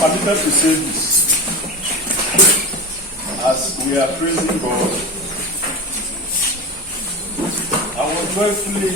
I'm permitted to say this. As we are praising God, I was joyfully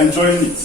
enjoying it.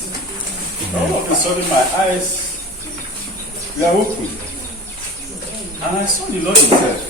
All of a sudden, my eyes were open, and I saw the Lord Himself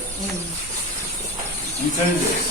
with angels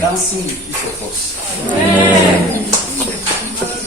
dancing with each of us. Amen.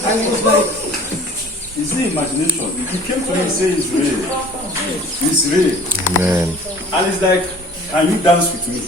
And it was like, it's the imagination. He came to me and said, "It's real. It's real." Amen. And it's like, "Can you dance with me?"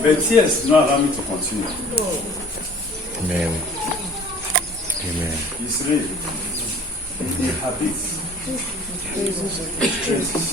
But tears do not allow me to continue. Amen. Amen. It's real. It inhabits praises of the children.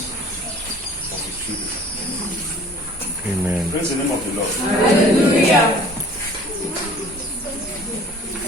Amen. Praise the name of the Lord. Hallelujah.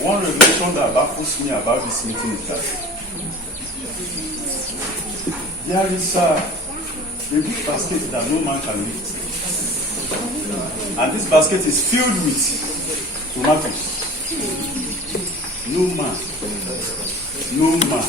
One revelation that baffles me about this meeting is that there is a big basket that no man can lift. And this basket is filled with tomatoes. No man. No man.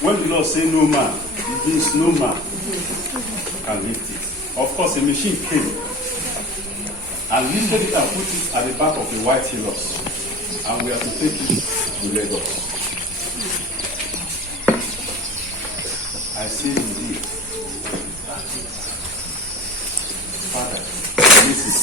When the Lord says no man, it means no man can lift it. Of course, a machine came and lifted it and put it at the back of the white hills. And we have to take it to Lagos. I say indeed, Father, this is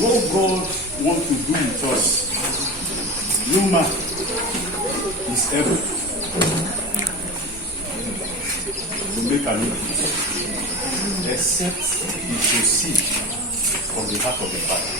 what God wants to do with us. No man is able to make an increase except it proceed from the heart of the Father.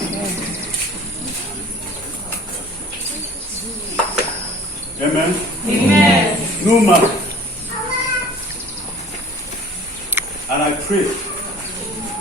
Amen? Amen. No man. And I pray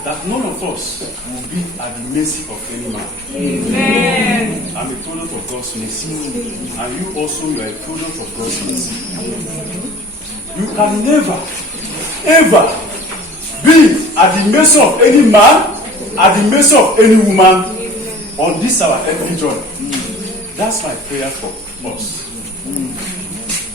that none of us will be at the mercy of any man. Amen. I'm a product of God's mercy. And you also, you are a product of God's mercy. You can never, ever be at the mercy of any man, at the mercy of any woman on this our earthly journey. That's my prayer for us.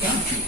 Thank you.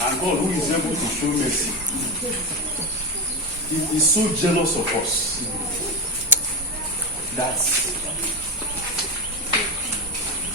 And God, who is able to show mercy, He is so jealous of us that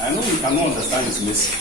I know we cannot understand His mercy.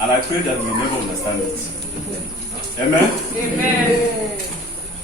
And I pray that we will never understand it. Amen? Amen.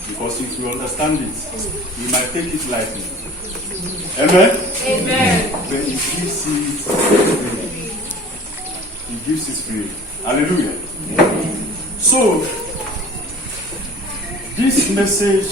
Because if we understand it, we might take it lightly. Amen? Amen. But He gives it freely. He gives it freely. Hallelujah. Amen. So, this message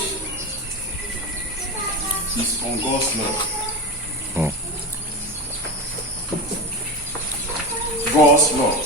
is on God's love. God's love.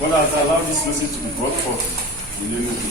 God has allowed this message to be brought forth in unity.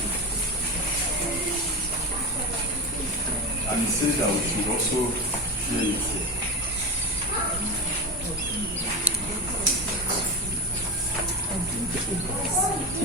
And He says that we should also share it.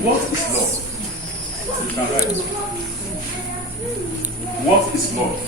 What is love? You can write. What is love?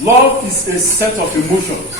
Love is a set of emotions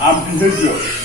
and behaviors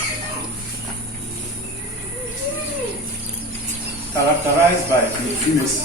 characterized by intimacy,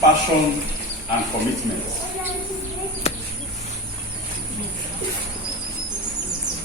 passion, and commitment.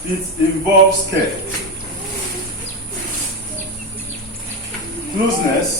It involves care, closeness,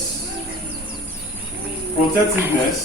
protectiveness,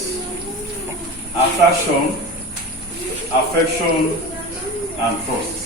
attraction, affection, and trust.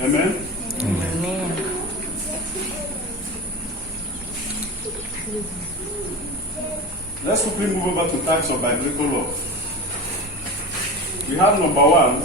Amen? Amen. Let's quickly move over to types of biblical love. We have number one,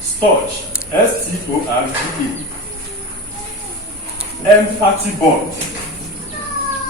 storge, S-T-O-R-G-E. Empathy bond.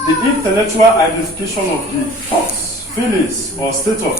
The intellectual identification of the thoughts, feelings, or state of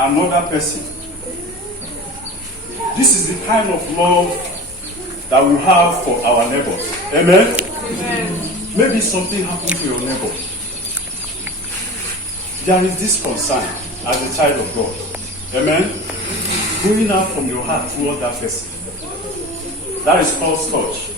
another person. This is the kind of love that we have for our neighbors. Amen? Amen. Maybe something happened to your neighbor. There is this concern as a child of God. Amen? Going out from your heart toward that person. That is called touch.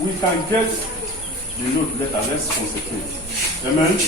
We can get the note later. Let's concentrate. Amen?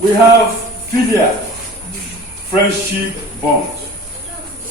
We have filial friendship bond.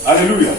Hallelujah.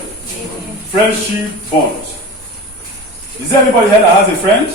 Friendship bond. Is there anybody here that has a friend?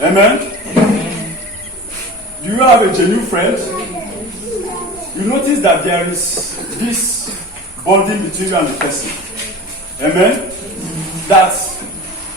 Amen? Do you have a genuine friend? You notice that there is this bonding between you and the person. Amen? That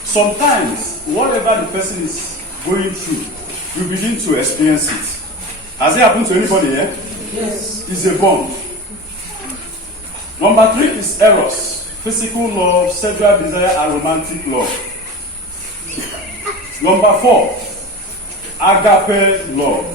sometimes, whatever the person is going through, you begin to experience it. Has it happened to anybody here? Yes. It's a bond. Number 3 is eros. Physical love, sexual desire, and romantic love. Number 4, agape love.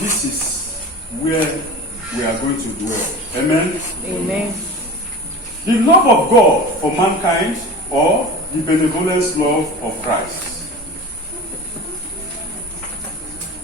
This is where we are going to dwell. Amen? Amen. The love of God for mankind, or the benevolent love of Christ.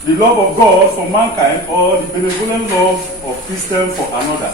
The love of God for mankind, or the benevolent love of Christian for another.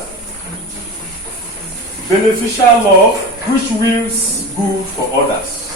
Beneficial love which wills good for others.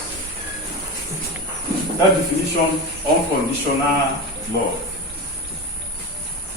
That definition, unconditional love.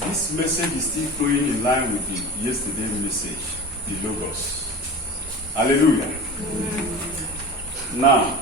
This message is still flowing in line with the yesterday's message, the Logos. Hallelujah. Now,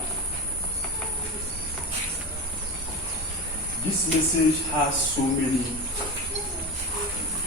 this message has so many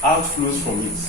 outflows from it.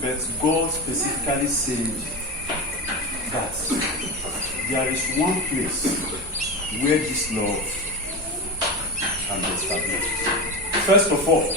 But God specifically said that there is one place where this love can be established. First of all,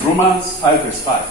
Romans 5 verse 5.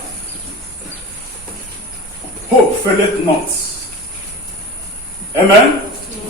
Hope faileth not. Amen?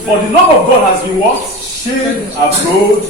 For the love of God has been what? Shed abroad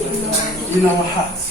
in our hearts.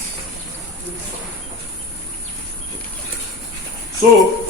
So,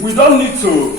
we don't need to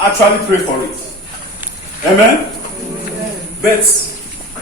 actually pray for it. Amen? But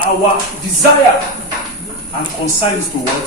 our desire and concern is to what?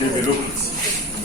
Develop it.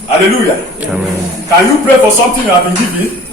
Hallelujah. Amen. Can you pray for something you have been given?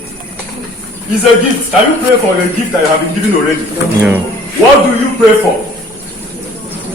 It's a gift. Can you pray for a gift that you have been given already? No. What do you pray for?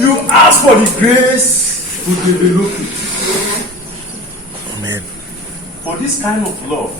You ask for the grace to develop it. Amen. For this kind of love,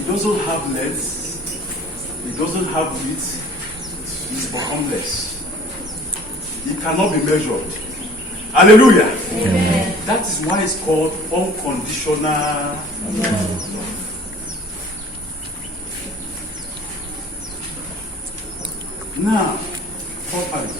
it doesn't have legs, it doesn't have width, it's bottomless. It cannot be measured. Hallelujah. Amen. That is why it's called unconditional love. Now, properly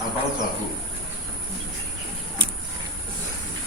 about our hope.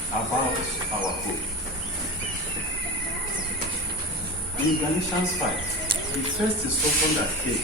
About our hope. In Galatians 5, the first instruction that came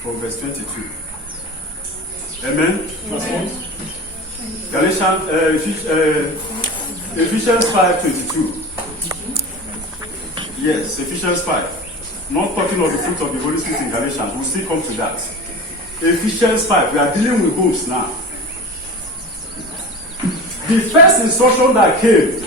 from verse 22. Amen? Ephesians 5:22. Yes, Ephesians 5. Not talking of the fruit of the Holy Spirit in Galatians. We'll still come to that. Ephesians 5. We are dealing with homes now. The first instruction that came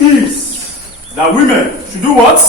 is that women should do what?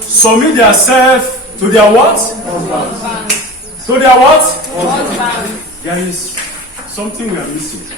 Submit themselves to their what? Husbands. To their what? Husbands. There is something we are missing.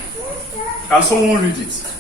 Can someone read it?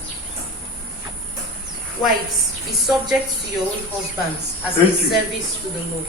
Wives, be subject to your own husbands as a service to the Lord.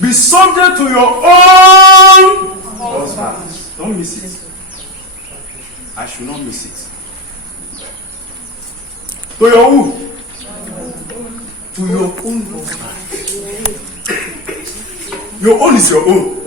Be subject to your own husbands. Don't miss it. I should not miss it. To your who? To your own husband. Your own is your own.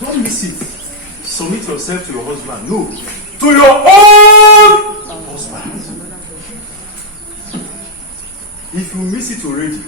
Don't miss it. submit yourself to your husband. No. To your own husband. If you miss it already,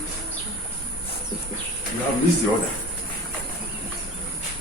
you have missed the order.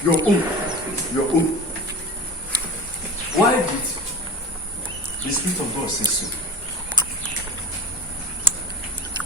Your own. Your own. Why did the Spirit of God say so?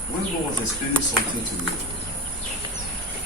When God was explaining something to me,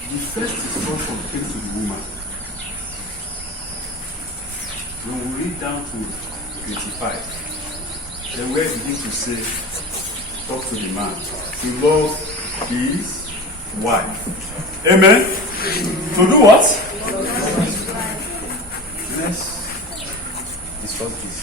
the first instruction came to the woman. When we read down to 25, then where begin to say, talk to the man, to love his wife. Amen? To do what? Let's discuss this.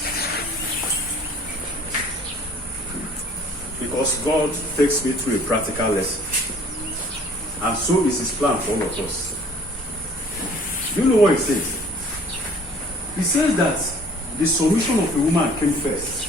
Because God takes me through a practical lesson. And so is his plan for all of us. Do you know what he says? He says that the submission of a woman came first.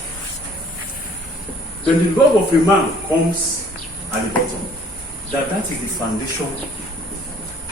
Then the love of a man comes at the bottom. That is the foundation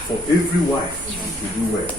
for every wife to do well.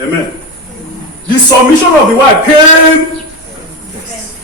Amen. The submission of the wife came first.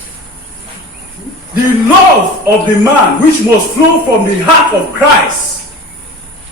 The love of the man, which must flow from the heart of Christ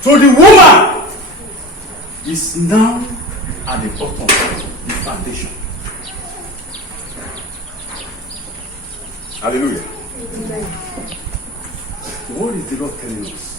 to the woman, is now at the bottom, the foundation. Hallelujah. What is the Lord telling us?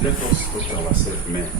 Let us talk to ourselves, men.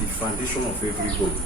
The foundation of every home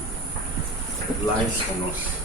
lies on us.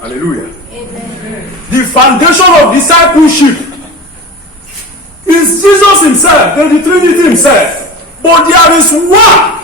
Hallelujah. Amen. The foundation of discipleship is Jesus himself, the Trinity himself. But there is one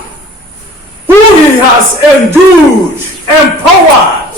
who he has endued, empowered,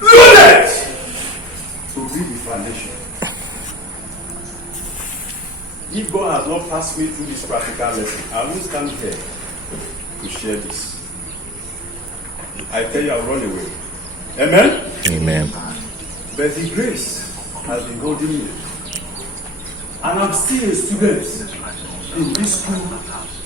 loaded to be the foundation. If God has not passed me through this practical lesson, I won't stand here to share this. I tell you, I'll run away. Amen? Amen. But the grace has been holding me. And I'm still a student in this school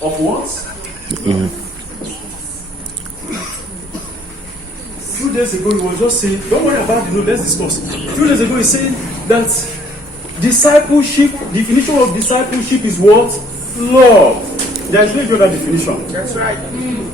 of what? A few days ago, he was just saying, don't worry about the note, let's discuss. A few days ago, he said that discipleship, definition of discipleship is what? Love. There is no other definition. That's right.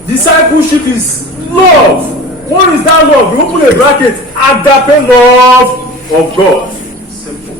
Discipleship is love. What is that love? We open a bracket. Agape love of God. Simple.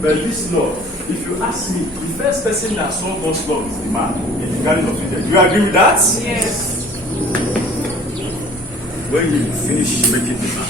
But this love, if you ask me, the first person that saw God's love is the man in the Garden of Eden. You agree with that? Yes. When you finish making the man,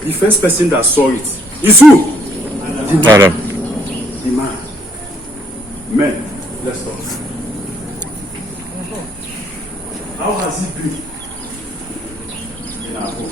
the first person that saw it is who? Adam. The man. Men, let's talk. How has it been in our home?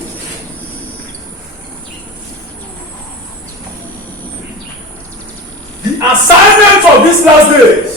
The assignment of these last days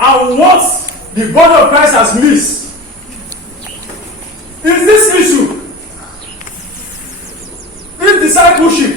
and what the body of Christ has missed is this issue. This discipleship.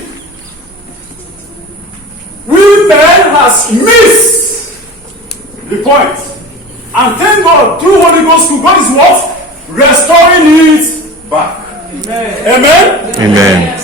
We men has missed the point. And thank God, through Holy Ghost school, God is what? Restoring it back. Amen. Amen? Amen.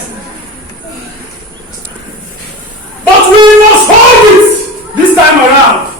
But we must hold it this time around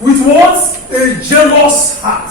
with what? A jealous heart.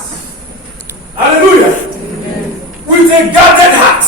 Hallelujah. Amen. With a guarded heart.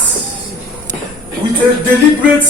With a deliberate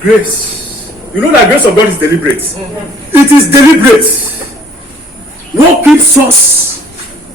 grace. You know that grace of God is deliberate. Mm-hmm. It is deliberate. What keeps us,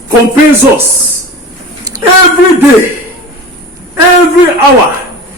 compels us every day, every hour,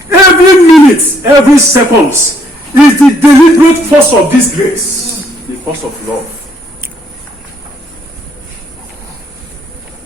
every minute, every second is the deliberate force of this grace, the force of love.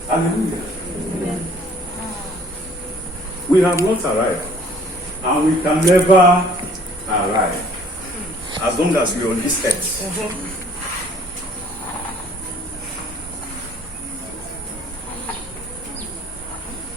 Hallelujah. Amen. We have not arrived, and we can never arrive as long as we are on this earth.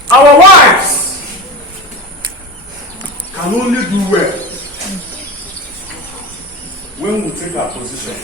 Our wives can only do well when we take our position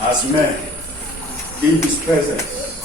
as men in His presence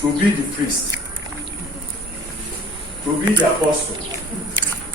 to be the priest, to be the apostle,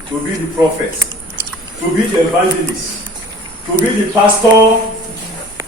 to be the prophet, to be the evangelist, to be the pastor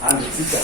and the teacher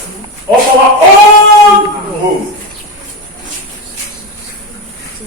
of our own home.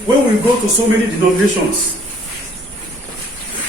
When we go to so many denominations,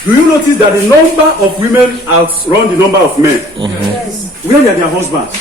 do you notice that the number of women outrun the number of men? Yes. Where are their husbands?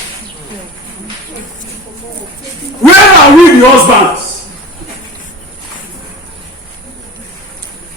Where are we, the husbands?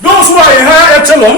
Those who are in higher echelon,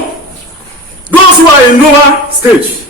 those who are in lower stage,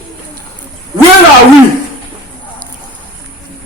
where are we?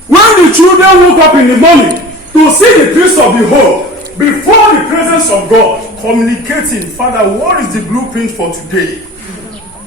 When the children woke up in the morning to see the priest of the home before the presence of God, communicating, Father, what is the blueprint for today?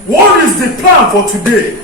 What is the plan for today?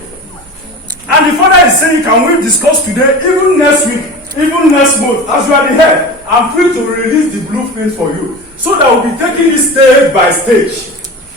And the Father is saying, can we discuss today, even next week, even next month, as you are the head, I'm free to release the blueprint for you. So that we'll be taking it stage by stage.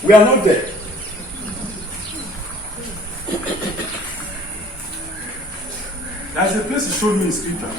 We are not there. There's a place He showed me in scripture,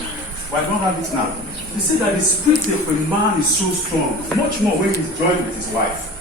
but I don't have it now. He said that the spirit of a man is so strong, much more when he's joined with his wife.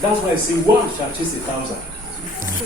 That's why I say 1 shall chase 1,000.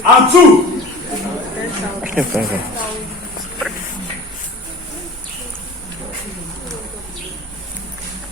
And 2.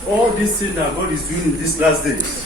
All these things that God is doing in these last days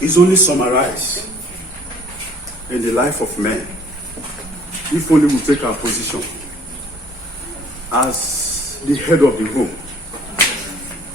is only summarized in the life of men. If only we take our position as the head of the home,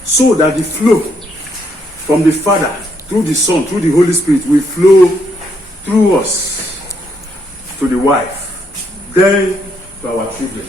so that the flow from the Father through the Son, through the Holy Spirit will flow through us to the wife, then to our children.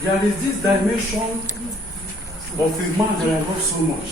There is this dimension of a man that I love so much,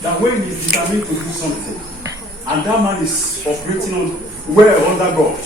that when he is determined to do something, and that man is operating on well under God,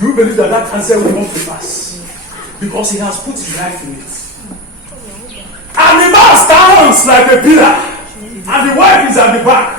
you believe that that cancer will not pass because he has put his life in it. And the man stands like a pillar, and the wife is at the back.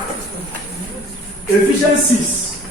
Ephesians 6,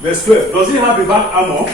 verse 12. Does he have a back armor?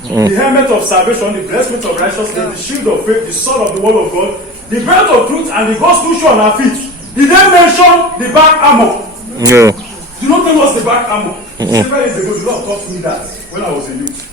The helmet of salvation, the breastplate of righteousness, the shield of faith, the sword of the word of God, the belt of truth, and the gospel shoe on our feet. Did they mention the back armor? No. Do you not know what's the back armor? Several years ago, the Lord taught me that when I was a youth.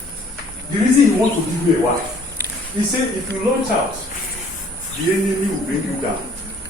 The reason He wants to give you a wife, He said, if you launch out, the enemy will bring you down.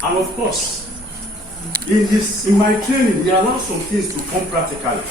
And of course, in my training, He allowed some things to come practically.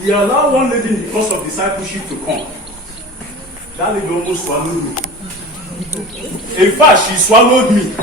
He allowed one lady in the course of discipleship to come. That lady almost swallowed me. In fact, she swallowed me.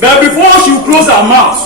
But before she would close her mouth,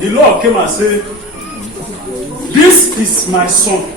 the Lord came and said, this is my son.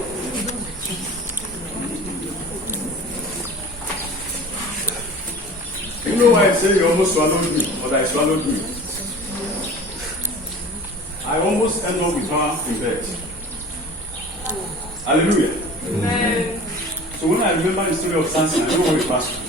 You know why I say you almost swallowed me, or that I swallowed me? I almost end up with her in bed. Hallelujah. Amen. So when I remember the story of Samson, I know what he passed through.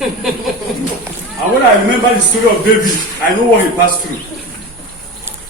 And when I remember the story of David, I know what he passed through.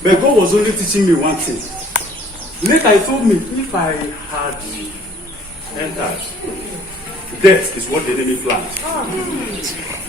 But God was only teaching me one thing. Later he told me, if I had entered, death is what the enemy planned.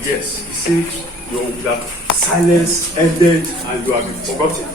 Yes, he said, you have silence ended and you have been forgotten.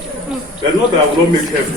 But not that I will not make heaven.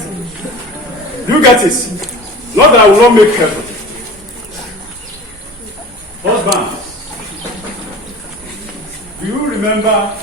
Do you get it? Not that I will not make heaven. Husband, do you remember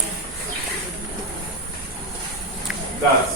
that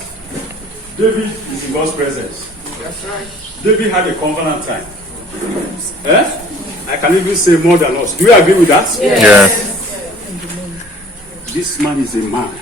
David is in God's presence? That's right. David had a covenant time. I can even say more than us. Do you agree with that? Yes. This man is a man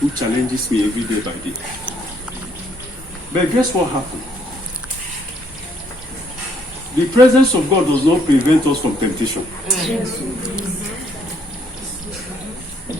who challenges me every day by day. But guess what happened? The presence of God does not prevent us from temptation.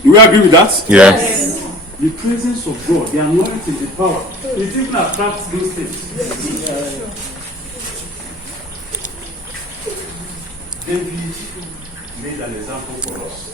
Do we agree with that? Yes. The presence of God, the anointing, the power, it even attracts those things. David made an example for us.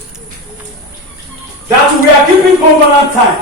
That we are keeping covenant time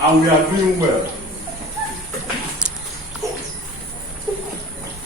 and we are doing well.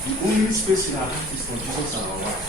The only space in our heart is for Jesus and our wife.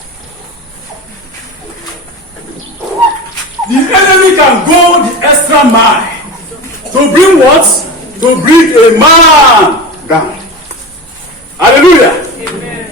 The enemy can go the extra mile to bring what? To bring a man down. Hallelujah. Amen.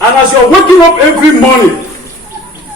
And as you're waking up every morning,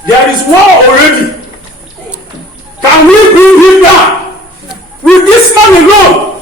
there is war already. Can we bring him down? With this man alone,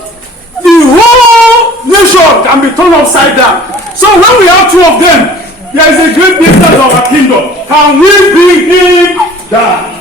the whole nation can be turned upside down. So when we have two of them, there is a great difference of our kingdom. Can we bring him down?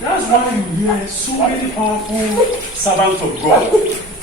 That's why you hear so many powerful servants of God.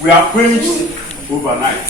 We are quenched overnight.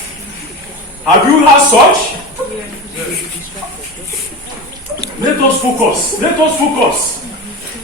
Have you had such? Let us focus. Let us focus.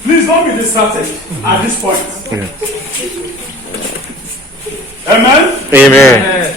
Please don't be distracted at this point. Amen? Amen.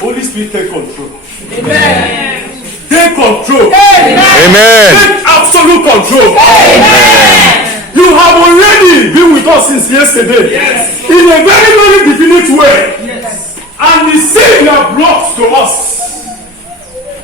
Holy Spirit, take control. Amen. Take control. Amen. Take absolute control. Amen. You have already been with us since yesterday. Yes. In a very, very definite way. Yes. And the seed you have brought to us,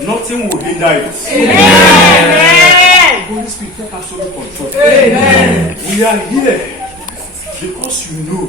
nothing will hinder it. Amen. Holy Spirit, take absolute control. Amen. We are here because you know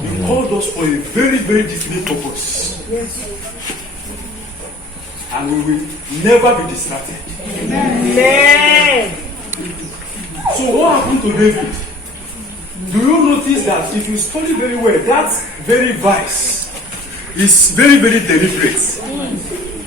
you called us for a very, very definite purpose. Yes. And we will never be distracted. Amen. So what happened to David? Do you notice that if you study very well, that very vice is very, very deliberate.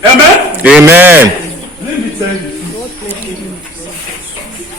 Amen? Amen. Let me tell you,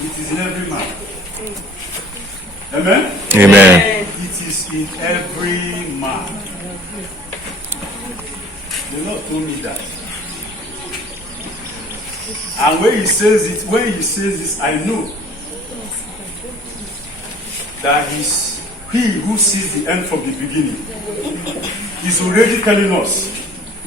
it is in every man. Amen? Amen. It is in every man. The Lord told me that. And when he says this, I know that he who sees the end from the beginning is already telling us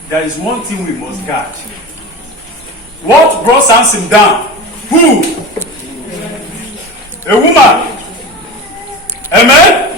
there is one thing we must guard. What brought Samson down? Who? A woman. Amen?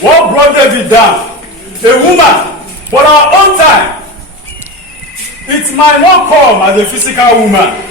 What brought David down? A woman. But our own time, it might not come as a physical woman,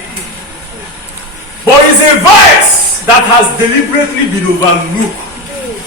but it's a vice that has deliberately been overlooked.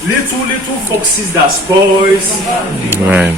Little foxes that spoils. Amen.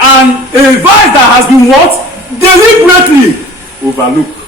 And a vice that has been what? Deliberately overlooked.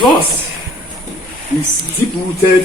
Lust is deep rooted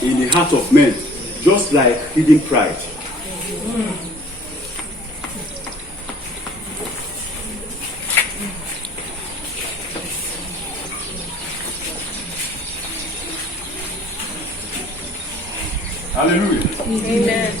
in the heart of men, just like hidden pride. Hallelujah. Amen.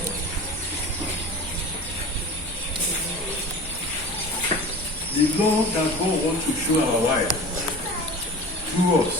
The love that God wants to show our wife through us,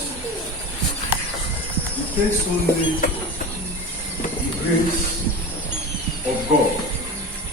it takes only the grace of God.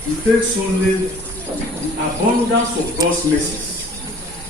It takes only the abundance of God's mercies.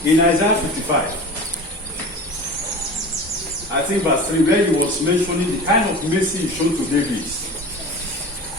In Isaiah 55, I think verse 3, where he was mentioning the kind of mercy he showed to David,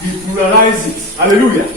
he pluralized it. Hallelujah.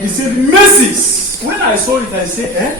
He said, mercies. When I saw it, I said, eh?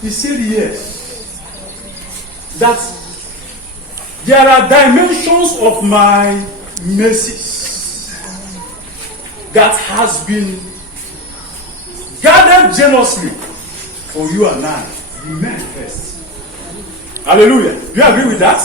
He said, yes. That there are dimensions of my mercies that has been gathered generously for you and I, the men first. Hallelujah. Do you agree with that?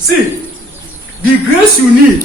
See, the grace you need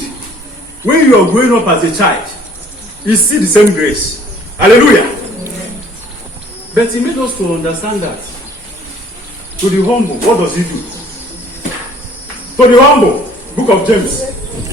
when you are growing up as a child is still the same grace. Hallelujah. But he made us to understand that. To the humble, what does he do? To the humble, book of James.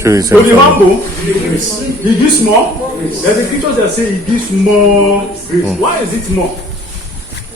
To the humble, he gives more. There's a scripture that say he gives more grace. Why is it more?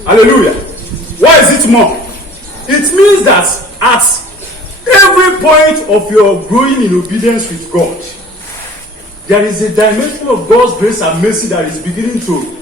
Hallelujah. Why is it more? It means that at Every point of your growing in obedience with God, there is a dimension of God's grace and mercy that is beginning to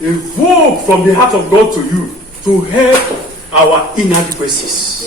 evoke from the heart of God to you to help our inadequacies.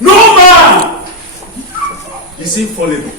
No man is infallible.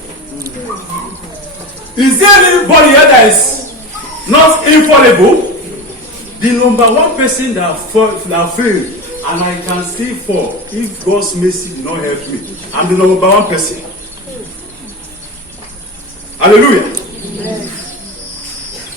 Is there anybody here that is not infallible? The number one person that failed and I can still fall if God's mercy did not help me. I'm the number one person. Hallelujah. Amen.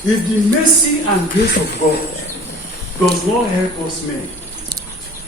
If the mercy and grace of God does not help us men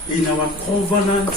in our covenant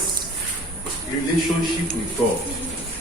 relationship with God,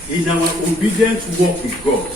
in our obedient walk with God,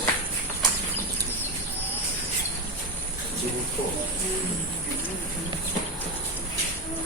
we will fall.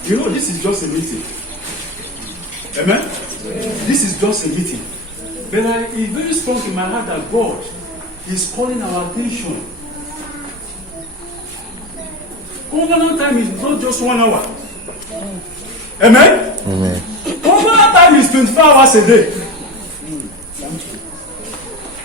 You know, this is just a meeting. Amen? This is just a meeting. But it's very strong in my heart that God is calling our attention. Covenant time is not just 1 hour. Amen? Amen. Covenant time is 24 hours a day.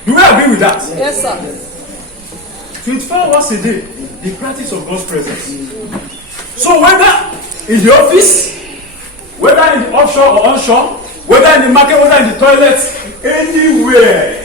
Do we agree with that? Yes, sir. 24 hours a day, the practice of God's presence. So whether in the office, whether in the offshore or onshore, whether in the market, whether in the toilet, anywhere,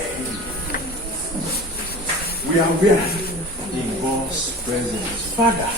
we are where? In God's presence. Father,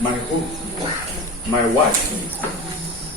my home, my wife,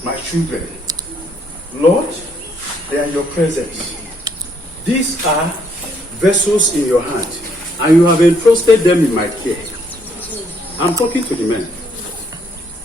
my children, Lord, they are in your presence. These are vessels in your hand, and you have entrusted them in my care. I'm talking to the men.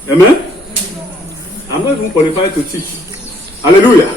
Amen? I'm not even qualified to teach. Hallelujah.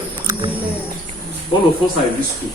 All of us are in this school,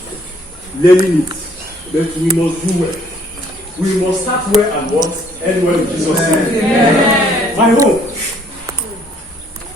learning it. But we must do well. We must start well and what? End well in Jesus' name. My home.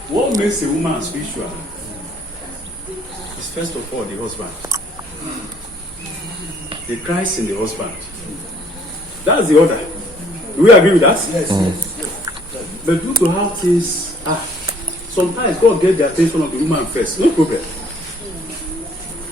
What makes a woman spiritual is first of all the husband. The Christ in the husband. That's the order. Do we agree with that? Yes. But due to how things are, sometimes God gets the attention of the woman first. No problem.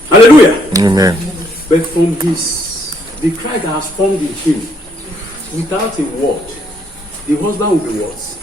Hallelujah. Amen. But from the Christ that has formed in him, without a word, the husband will be what?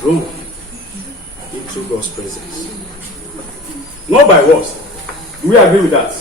Drawn into God's presence. Not by what? Do we agree with that?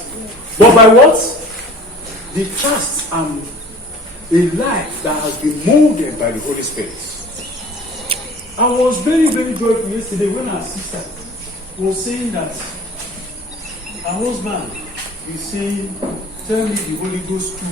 But by what? The trust and a life that has been molded by the Holy Spirit. I was very, very joyful yesterday when our sister was saying that her husband is saying, tell me the Holy Ghost to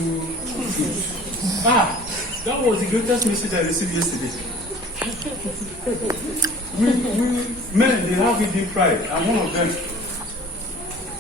choose. That was the greatest message I received yesterday. we men, they have hidden pride. I'm one of them.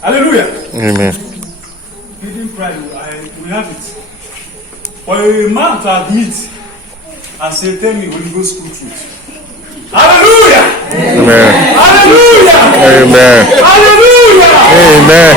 Hallelujah. Amen. Hidden pride, we have it. For a man to admit and say, tell me Holy Ghost truth. Hallelujah! Amen. Hallelujah! Amen. Hallelujah! Amen.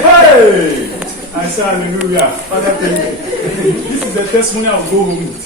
Hey! I say hallelujah. Father, thank you. This is the testimony I'll go home with.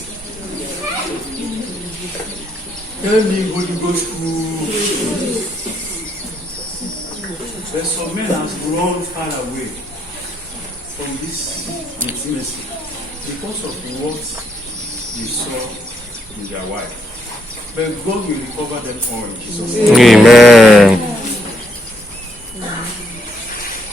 Tell me Holy Ghost truth. There's some men has run far away from this intimacy because of what you saw in their wife. But God will recover them all in Jesus' name. Amen.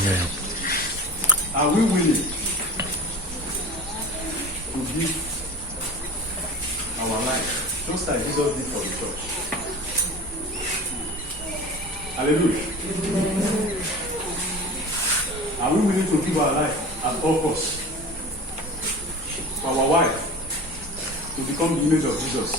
Amen. Are we willing to give our life just like Jesus did for the church? Hallelujah. Are we willing to give our life at all costs for our wife to become the image of Jesus,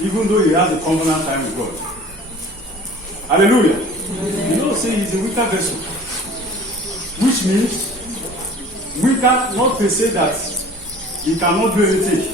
even though he has a covenant time with God? Hallelujah. You know, say he's a weaker vessel, which means weaker, not to say that he cannot do anything.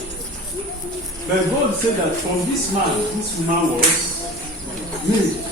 But God said that from this man, this woman was made.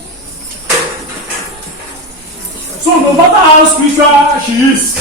So no matter how spiritual she is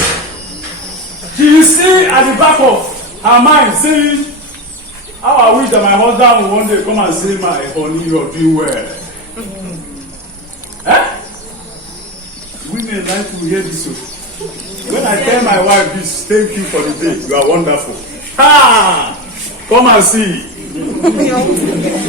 still at the back of her mind saying, how I wish that my husband will one day come and say, my honey, you're doing well. women like to hear this. When I tell my wife this, thank you for the day. You are wonderful. Ha! Come and see.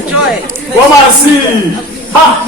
Joy. Come and see. Ha!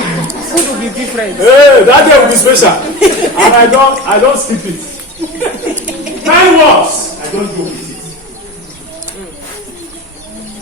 Food will be different. Hey, that day will be special. And I don't skip it. 9 words. I don't go with it.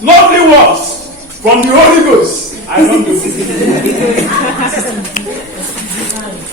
Lovely words from the Holy Ghost. I don't go with it.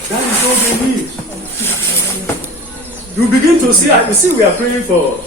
That is all they need. You begin to see, you see, we are praying for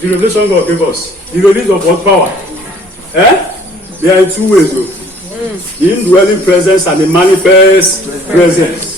the revelation God gave us. The release of what power? There are 2 ways though. The indwelling presence and the manifest presence.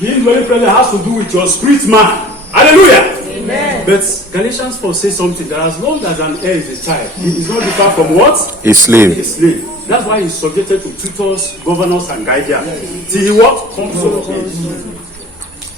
The indwelling presence has to do with your spirit man. Hallelujah. Amen. But Galatians 4 says something that as long as an heir is a child, he is not different from what? A slave. A slave. That's why he's subjected to tutors, governors, and guardians. Till he what? Comes of age.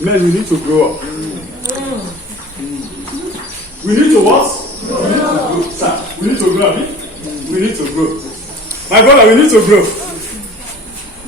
Men, we need to grow up. We need to what? We need to grow. Sir, we need to grow up. We need to grow. My brother, we need to grow.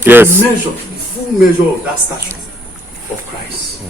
Yes. Measure, the full measure of that stature of Christ.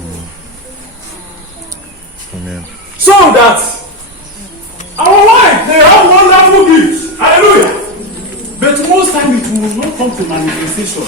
Amen. So that our wife, they have wonderful gifts. Hallelujah. But most time it will not come to manifestation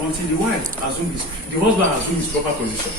until the husband assumes his proper position.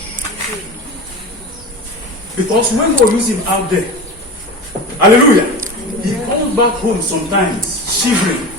Because when God uses him out there, hallelujah, he comes back home sometimes shivering.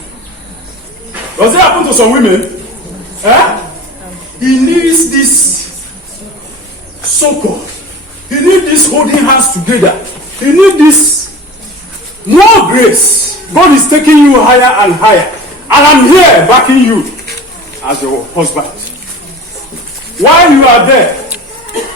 Does it happen to some women? He needs this succor. He needs this holding hands together. He needs this more grace. God is taking you higher and higher. And I'm here backing you as your husband. While you are there,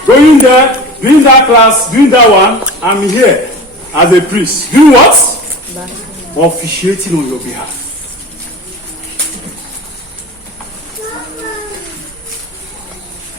going there, doing that class, doing that one, I'm here as a priest. Doing what? Officiating on your behalf.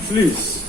Please,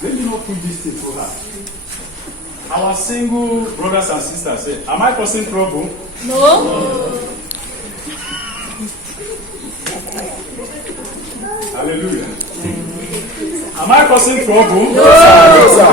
let me not put this thing so hard. Our single brothers and sisters say, am I causing trouble? No. Hallelujah. Am I causing trouble? No, sir.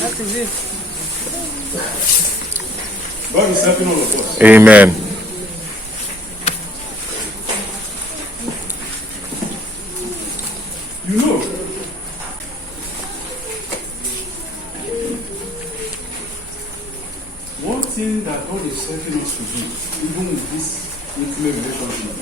That is it. God is helping all of us. Amen. You know, one thing that God is helping us to do, even with this intimate relationship,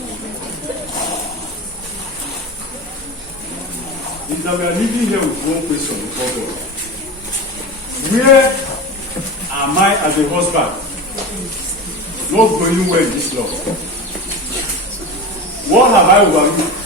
is that we are living here with one question before God. Where am I as a husband not going well in this love? What have I overlooked?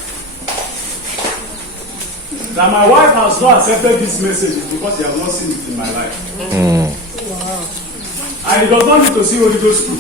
That my wife has not accepted this message is because they have not seen it in my life. Wow. And he does not need to see Holy Ghost too.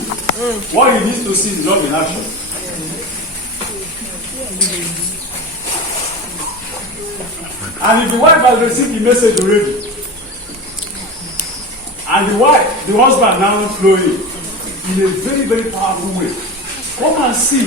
What he needs to see is love in action. And if the wife has received the message already, and the husband now flowing in a very, very powerful way, come and see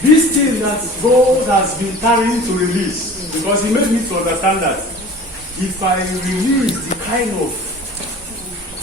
this thing that God has been tarrying to release. Because he made me to understand that if I release the kind of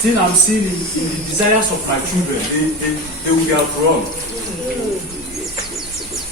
thing I'm seeing in the desires of my children, they will be outrun.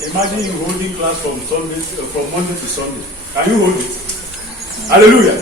Imagine you holding class from Monday to Sunday. Can you hold it? Hallelujah.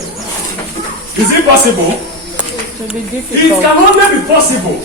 Is it possible? It will be difficult. It can only be possible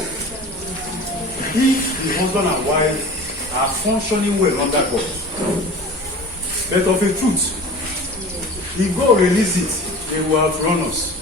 if the husband and wife are functioning well under God. But of a truth, if God release it, they will outrun us.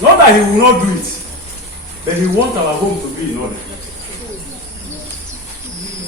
Not that he will not do it, but he wants our home to be in order.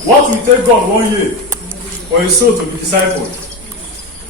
What will take God 1 year for a soul to be discipled?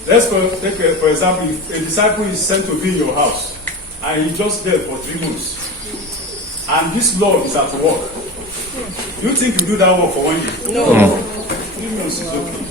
Let's take for example, if a disciple is sent to be in your house and he's just there for 3 months, and this Lord is at work, do you think you do that work for 1 year? No. 3 months is okay.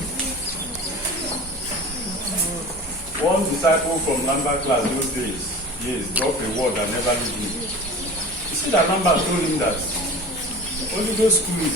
One disciple from Lambert class those days, yes, dropped a word that never leave me. You see that Lambert told him that Holy Ghost school is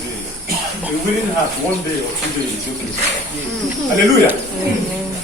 a willing heart. One day or 2 days is okay. Hallelujah.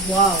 Wow.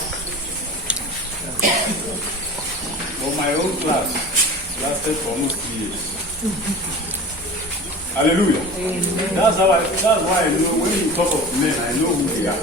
But my own class lasted for almost 3 years. Hallelujah. That's why I know when you talk of men, I know who they are.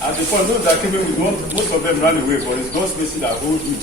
At the point, those that came in with most of them ran away, but it's God's mercy that holds me.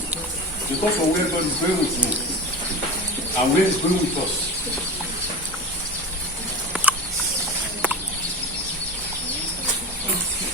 Because of where God is going with me and where He's going with us.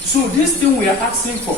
So this thing we are asking for,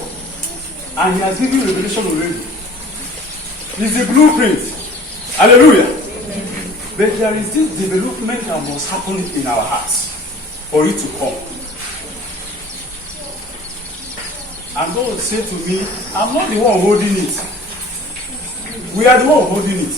and He has given revelation already, is the blueprint. Hallelujah. But there is this development that must happen in our hearts for it to come. And God said to me, I'm not the one holding it. We are the one holding it.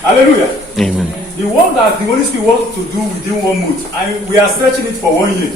Hallelujah. Amen. The one that the Holy Spirit wants to do within 1 month, and we are stretching it for 1 year.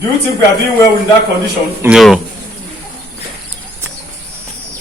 Do you think we are doing well in that condition? No.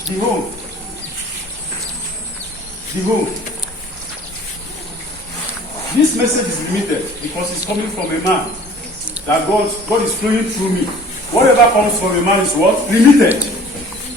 The home. The home. This message is limited because it's coming from a man. That God is flowing through me. Whatever comes from a man is what? Limited.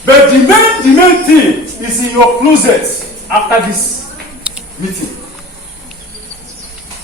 But the main thing is in your closet after this meeting.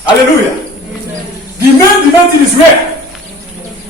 Hallelujah. Amen. The main thing is where?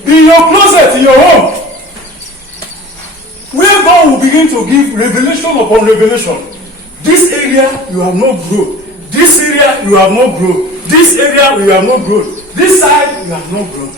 In your closet, in your home. Where God will begin to give revelation upon revelation. This area you have not grown. This area you have not grown. This area you have not grown. This side you have not grown.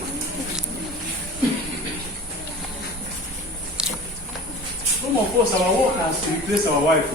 Some of us, our work has replaced our wife.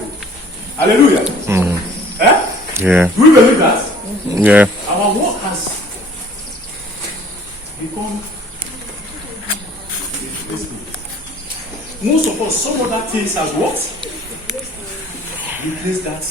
Hallelujah. Eh? Yeah. Do we believe that? Yeah. Our work has become replacement. Most of us, some other things has what? Replace that.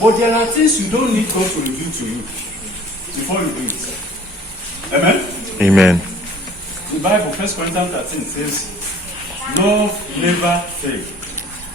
But there are things you don't need God to reveal to you before you do it. Amen? Amen. The Bible, 1 Corinthians 13 says, love never fails.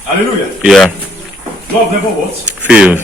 Hallelujah. Yeah. Love never what? Fails.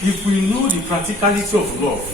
If we know the practicality of love,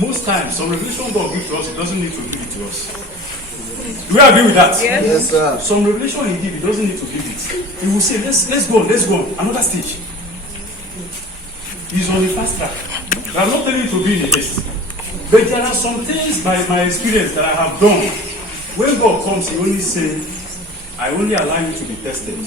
most times, some revelation God gives to us, He doesn't need to give it to us. Do you agree with that? Yes, sir. Some revelation He gives, He doesn't need to give it. He will say, let's go, another stage. He's on the fast track. I'm not telling you to be in a haste. But there are some things by my experience that I have done. When God comes, He only says, I only allow you to be tested.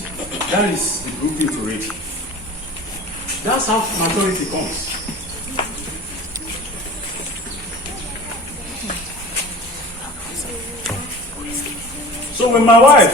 That is the blueprint to reach. That's how maturity comes. So when my wife,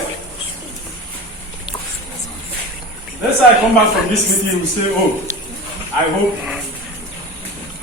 let's say I come back from this meeting, we say, oh, I hope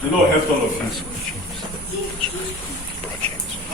the Lord helped all of you.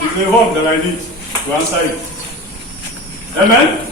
It's a hope that I need to answer it. Amen?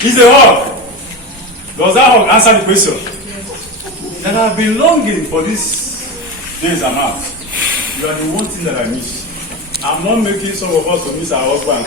It's a hope. Does that hope answer the question? Yes. That I've been longing for these days and months. You are the one thing that I miss. I'm not making some of us to miss our husband.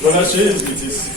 Brother Shay is with this.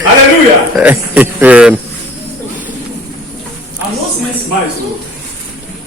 Hallelujah. Amen. I'm not saying smile, so.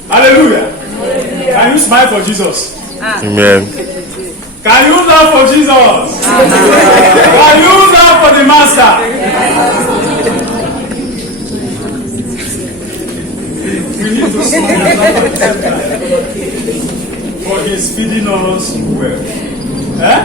Hallelujah. Can you smile for Jesus? Amen. Can you laugh for Jesus? Can you laugh for the Master? We need to smile for He's feeding us well. Eh?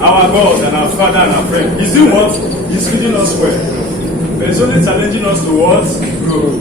Our God and our Father and our friend. He's doing what? He's feeding us well. But He's only challenging us to what? Grow.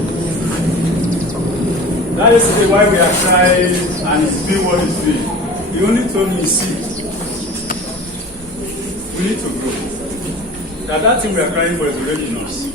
That is why we are trying and He's doing what He's doing. He only told me, see, we need to grow. That thing we are crying for is already in us.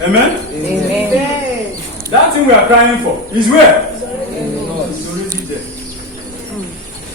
Amen? Amen. That thing we are crying for is where? It's already there.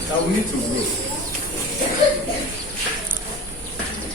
That we need to grow.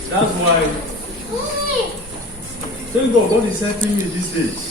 That's why, thank God, God is helping me these days.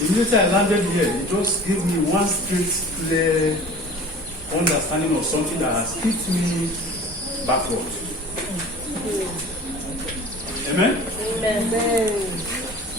Immediately I landed here, He just gave me one straight, clear understanding of something that has kept me backward. Amen?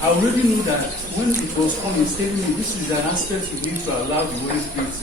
I already knew that when it was coming, telling me this is an aspect you need to allow the Holy Spirit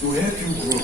to help you grow.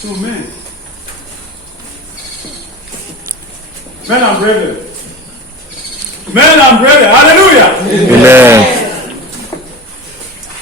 So men and brethren, hallelujah! Amen.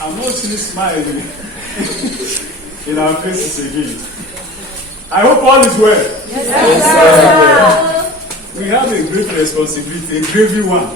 I'm not seeing smiling in our faces again. I hope all is well. Yes, we have a great responsibility, a gravy one,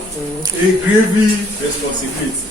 a gravy responsibility.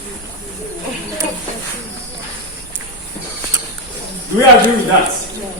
Do we agree with that?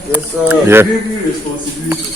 Yes, sir. Yeah. Gravy responsibility.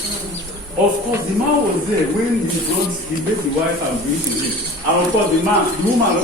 Of course, the man was there when he made the wife and bring to him. And of course, the woman,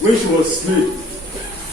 when she was slave,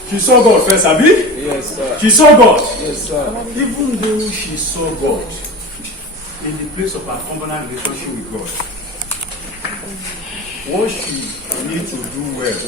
she saw God first, Abi? Yes, sir. She saw God. Yes, sir. Even though she saw God in the place of her covenant relationship with God, what she needs to do well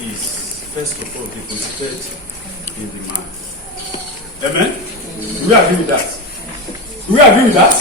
is, first of all, deposited in the man. Amen? Do we agree with that? Do we agree with that?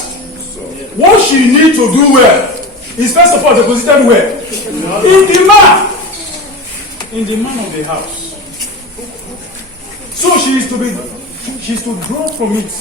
What she needs to do well is, first of all, deposited where? In the man. In the man of the house. So she is to draw from it.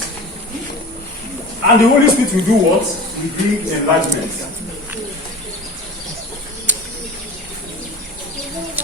And the Holy Spirit will do what? Will bring enlargement.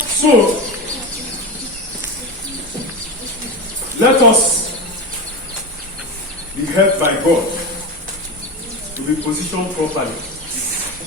So, let us be helped by God to be positioned properly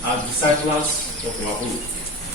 as disciples of our home,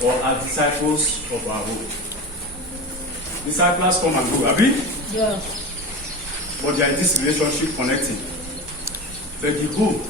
or as disciples of our home. Disciples come and go, Abi? Yeah. But there is this relationship connecting. But the home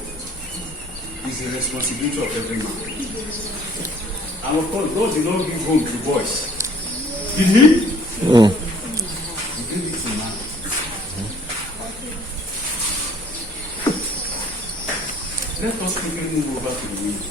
is the responsibility of every man. And of course, God did not give home to boys. Did he? He gave it to man. Let us quickly move over to the women.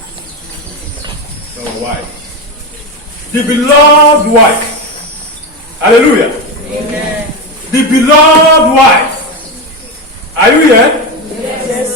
Our wife. The beloved wife. Hallelujah. Amen. The beloved wife. Are you here? Yes.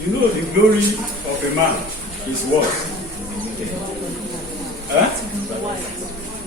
You know the glory of a man is what?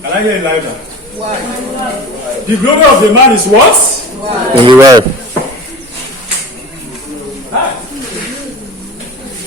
Can I hear it louder? The glory of the man is what? In the wife.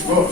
Go.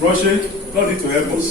Roche, God need to help us.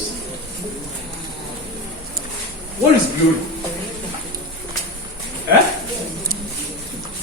What is glory?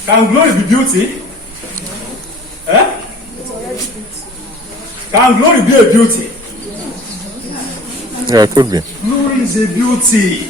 Can glory be beauty? Can glory be a beauty? Yeah, it could be. Glory is a beauty.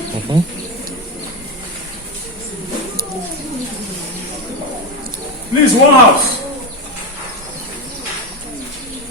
Please, one house.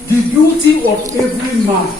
The beauty of every man.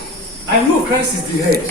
I know Christ is the head,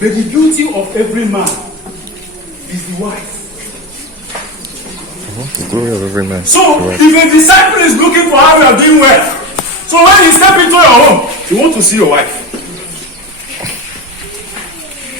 but the beauty of every man is the wife. The glory of every man. So, Right. if a disciple is looking for how you are doing well, so when you step into your home, you want to see your wife.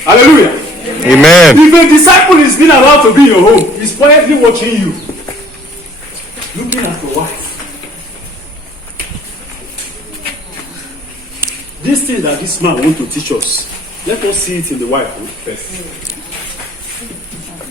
Hallelujah. Amen. If a disciple is being allowed to be in your home, he's quietly watching you, looking at your wife. This thing that this man wants to teach us, let us see it in the wife first.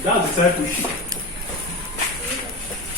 That's discipleship.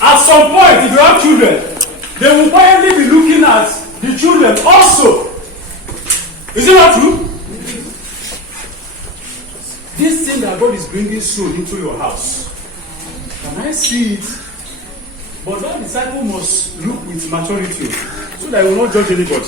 At some point, if you have children, they will quietly be looking at the children also. Is it not true? This thing that God is bringing soon into your house, can I see it? But that disciple must look with maturity so that he will not judge anybody.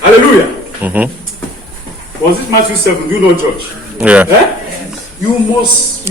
Hallelujah. Was it Matthew 7? Do not judge. Yeah. You must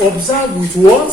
observe with what?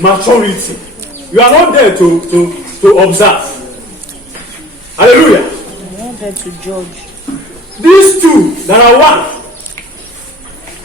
Maturity. You are not there to observe. Hallelujah. I'm not there to judge. These two that are one,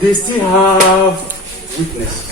they still have weakness.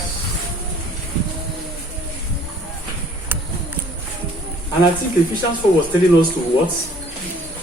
And I think Ephesians 4 was telling us to what?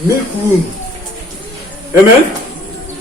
Make room. Amen?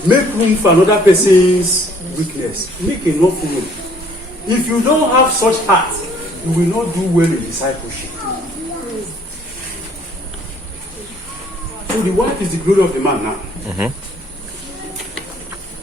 Make room for another person's weakness. Make enough room. If you don't have such heart, you will not do well in discipleship. So the wife is the glory of the man now. Mm-hmm.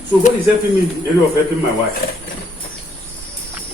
So God is helping me in the area of helping my wife.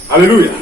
Hallelujah.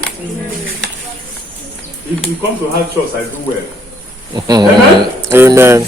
If you come to hard church, I do well. Amen? Amen.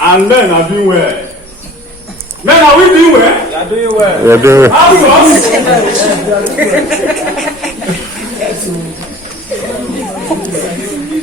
And men are doing well. Men, are we doing well? You are doing well. We're doing How is us?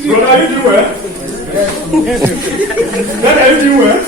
Brother, are you doing well? Men, are you doing well?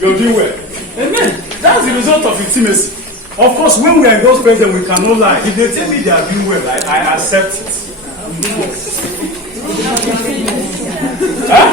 You're doing well. Amen. That's the result of intimacy. Of course, when we are in God's presence, we cannot lie. If they tell me they are doing well, I accept it. Huh?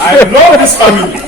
I love this family.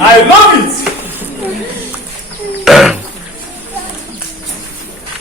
I love it.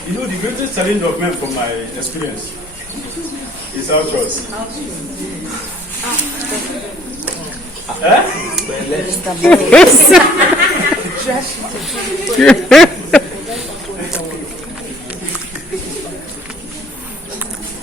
You know, the greatest challenge of men from my experience is our choice.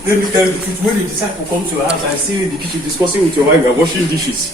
Let me tell you the truth. When the disciple comes to your house, I see you in the kitchen discussing with your wife, we are washing dishes.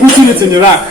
Putting it in the rack.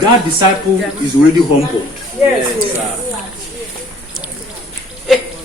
That disciple is already humble. Yes.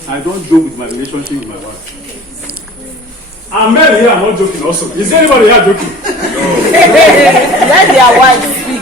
I don't joke with my relationship with my wife. And men here are not joking also. Is there anybody here joking? No. Let their wife speak.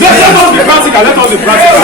Let us be practical. Let us be practical.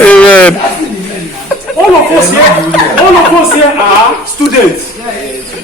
Amen. All of us here are students.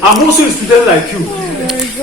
I'm also a student like you.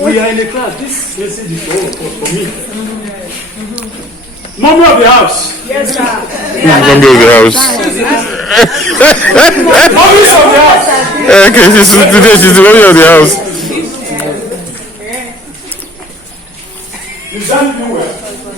We are in a class. This message is all of us for me. Mommy of the house. Yes, sir. Mommy of the house. Mommy of the house. Okay, she's the mommy of the house. Is that you well?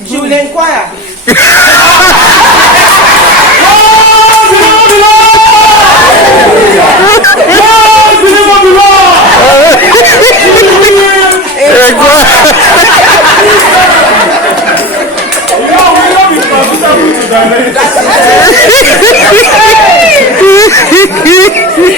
She will inquire.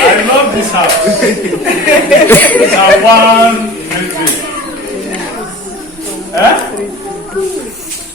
I love this house. It's our one entry. Eh?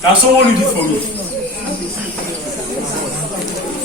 Can someone read it for me?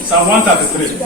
Psalm 133.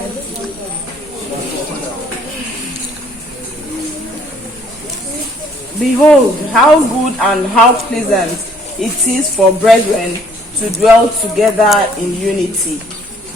Behold, how good and how pleasant it is for brethren to dwell together in unity.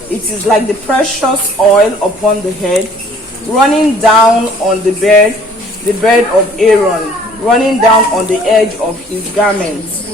It is like the precious oil upon the head, running down on the beard of Aaron, running down on the edge of his garments.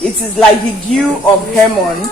It is like the dew of Hermon,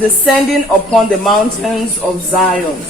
descending upon the mountains of Zion.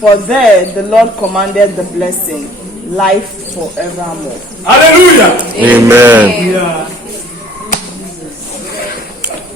For there the Lord commanded the blessing, life forevermore. Hallelujah. Amen. Yeah.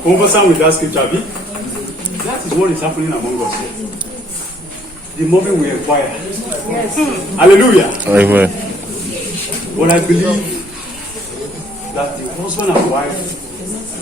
Conversant with that scripture, that is what is happening among us here. The moment we inquire. Yes. Hallelujah. Amen. But I believe that the husband and wife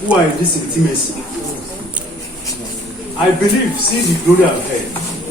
who are in this intimacy, I believe, see the glory of head,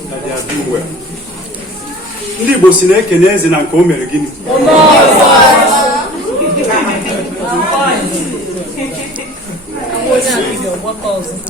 that they are doing well. Ndị Igbo si na ekene eze na nke o mere gịnị?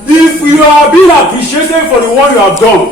If you are being appreciated for the one you have done,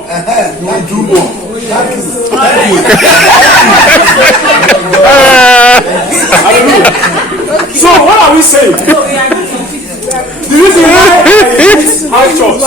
you will do more. Hallelujah. So what are we saying? The reason why I hit house church.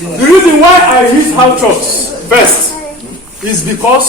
The reason why I hit house church first is because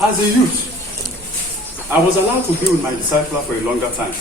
as a youth, I was allowed to be with my discipler for a longer time.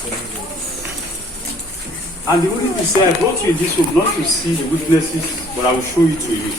And the only thing say, I brought you in this room not to see the weaknesses, but I will show it to you,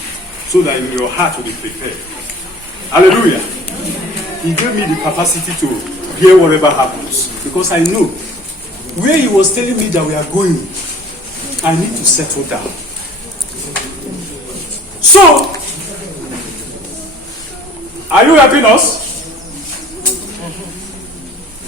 so that your heart will be prepared. Hallelujah. He gave me the capacity to hear whatever happens. Because I know where he was telling me that we are going, I need to settle down. So, are you helping us?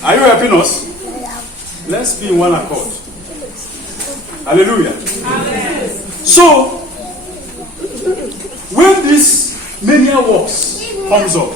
Are you helping us? Let's be in one accord. Hallelujah. Amen. So, when this mania works comes up,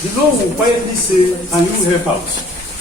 the Lord will quietly say, can you help out?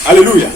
Hallelujah.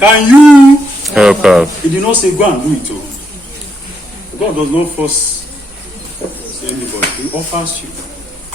Can you Help out. He did not say, go and do it too. God does not force anybody. He offers you.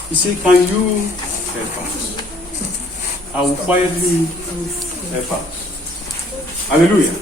He said, can you help out? I will quietly help out. Hallelujah.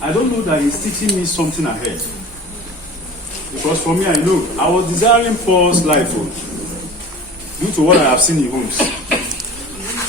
I don't know that he's teaching me something ahead. Because for me, I know. I was desiring Paul's life due to what I have seen in homes.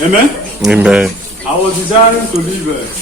Amen? Amen. I was desiring to live.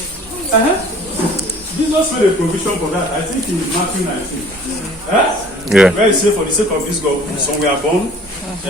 Jesus made a provision for that. I think in Matthew 19. Yeah. Where he said, for the sake of this God, some were born,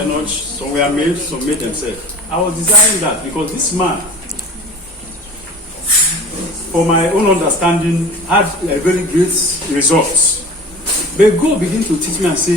not, some were made, some made themselves. I was desiring that because this man, for my own understanding, had a very great results. But God began to teach me and say,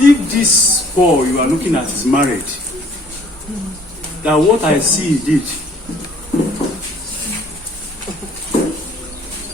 if this Paul you are looking at is married, that what I see he did,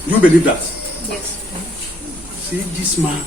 you believe that? Yes. See this man,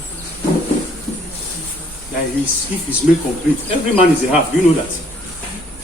that if he's made complete, every man is a half. Do you know that?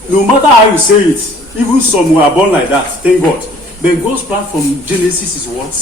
No matter how you say it, even some were born like that. Thank God. But God's plan from Genesis is what?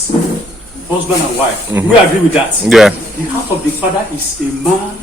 Husband and wife. Mm-hmm. We agree with that. Yeah. The heart of the father is a man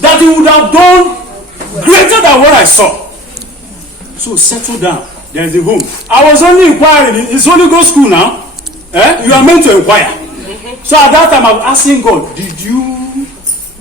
that he would have done greater than what I saw. So settle down. There is a home. I was only inquiring. It's Holy Ghost school now. You are meant to inquire. So at that time I was asking God, did you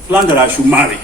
plan that I should marry?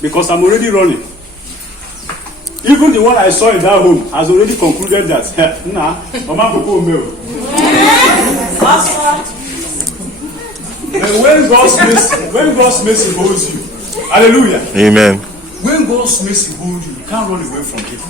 Because I'm already running. Even the one I saw in that home has already concluded that when God's mercy holds you, hallelujah. Amen. When God's mercy holds you, you can't run away from Him.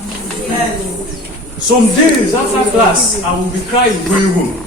Some days after class, I will be crying going home.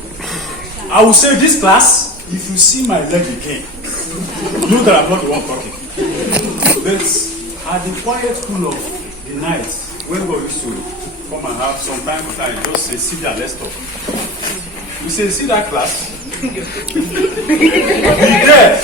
I will say, this class, if you see my leg again, know that I'm not the one talking. But at the quiet cool of the night, when God used to come and have some time to time, just say, sit there, let's talk. We say, see that class? Be there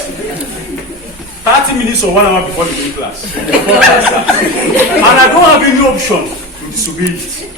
30 minutes or 1 hour before the main class. And I don't have any option to disobey it.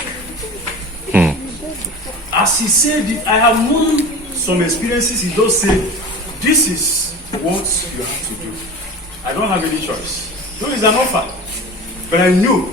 As he said it, I have known some experiences. He does say, this is what you have to do. I don't have any choice. Though it's an offer. But I know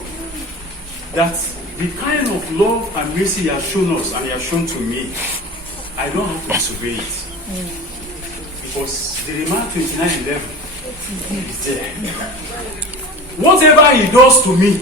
that the kind of love and mercy he has shown us and he has shown to me, I don't have to disobey it. Because the Jeremiah 29:11 is there. Whatever he does to me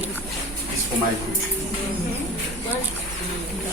is for my good.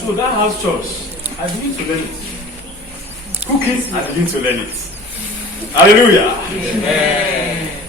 So that house church, I begin to learn it. Cooking, I begin to learn it. Hallelujah. Amen.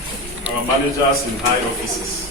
Our managers in high offices,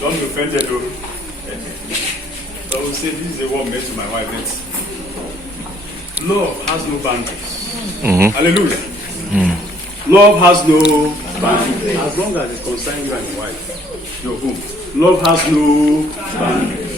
don't be offended though. So we say this is the word made to my wife. Love has no boundaries. Mm-hmm. Hallelujah. Mm. Love has no boundaries. As long as it concerns you and your wife, your home. Love has no boundaries.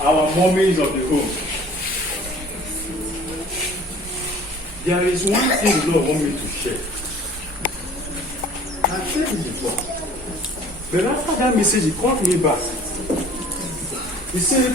Our mummies of the home. There is one thing the Lord wants me to share. I've said it before. But after that message, he called me back. He said,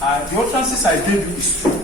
the utterances I gave you is true.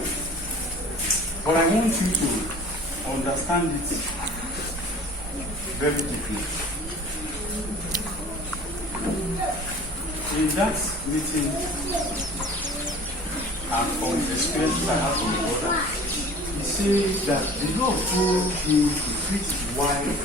But I want you to understand it very deeply. In that meeting, and from the experience I have from the brother, he said that the Lord told him to treat his wife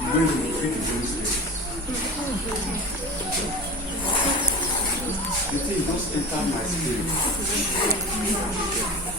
the way he would treat his own spirit. The thing just entered my spirit.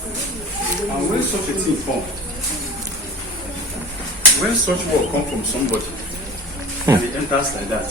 And when such a thing comes, when such word comes from somebody and it enters like that,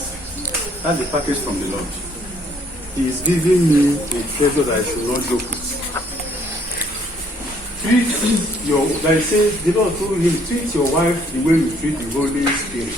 that's the package from the Lord. He is giving me a treasure that I should not joke with. Treat your, like I say, the Lord told him, treat your wife the way you treat the Holy Spirit.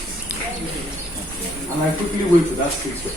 And I quickly went to that scripture.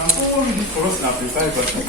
I'm going to read it for us in Amplified Version.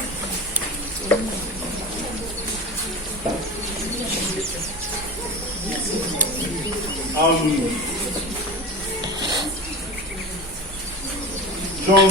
John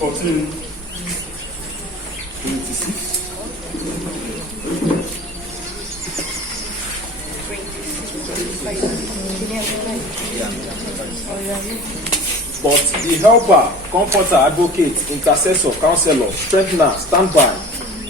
14:26. But the helper, comforter, advocate, intercessor, counselor, strengthener, standby,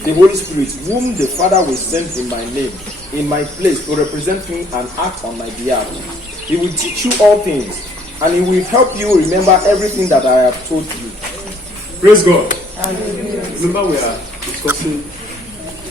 the Holy Spirit, whom the Father will send in my name, in my place, to represent me and act on my behalf. He will teach you all things, and he will help you remember everything that I have told you. Praise God. Remember, we are discussing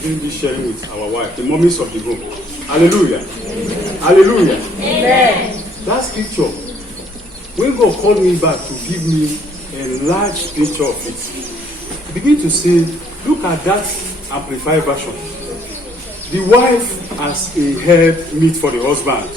doing this sharing with our wife, the mommies of the home. Hallelujah. Hallelujah. Amen. That scripture, when God called me back to give me a large picture of it, he began to say, look at that Amplified Version. The wife as a help meet for the husband.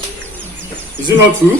Is it not true?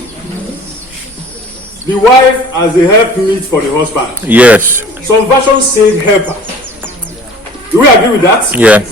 The wife as a help meet for the husband. Yes. Some versions say helper. Do we agree with that? Yeah.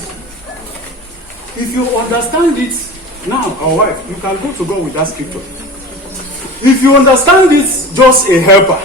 If you understand it now, our wife, you can go to God with that scripture. If you understand it, just a helper.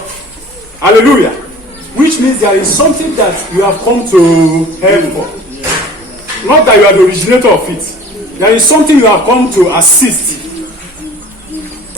Hallelujah. Which means there is something that you have come to help for. Not that you are the originator of it. There is something you have come to assist.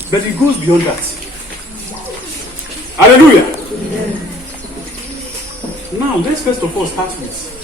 But it goes beyond that. Hallelujah. Now, let's first of all start with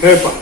helper.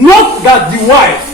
Not that the wife,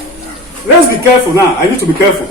let's be careful now, I need to be careful.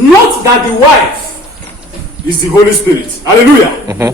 Not that the wife is the Holy Spirit. Hallelujah.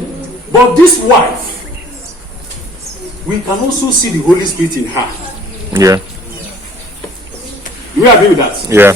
But this wife, we can also see the Holy Spirit in her. Yeah. Do we agree with that? Yeah.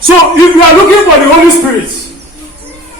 So if we are looking for the Holy Spirit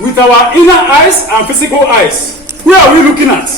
with our inner eyes and physical eyes, where are we looking at?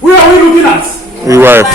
Where are we looking at? The wife.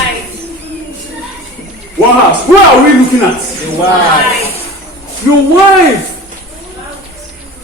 One house. Where are we looking at? The wife. Your wife,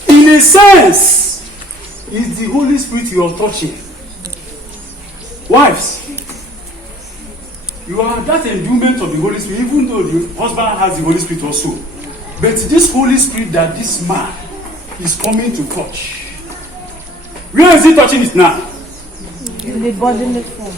in a sense, is the Holy Spirit you are touching. Wives, you are that endowment of the Holy Spirit, even though the husband has the Holy Spirit also. But this Holy Spirit that this man is coming to touch, where is he touching it now? In the bodily form.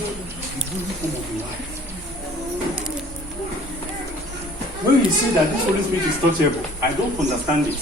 When you say that this Holy Spirit is touchable, I don't understand it.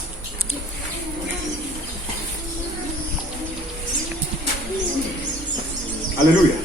Hallelujah.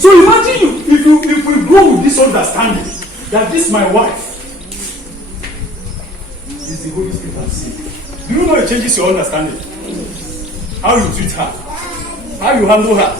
So imagine if we go with this understanding that this my wife is the Holy Spirit I've seen. Do you know it changes your understanding? How you treat her, how you handle her.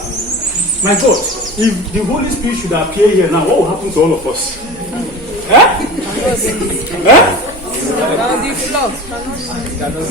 My God, if the Holy Spirit should appear here now, what will happen to all of us?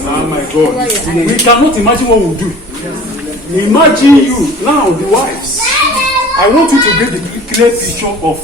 Oh my God. We cannot imagine what we'll do. Imagine you, now the wives. I want you to get the clear picture of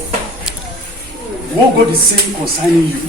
what God is saying concerning you.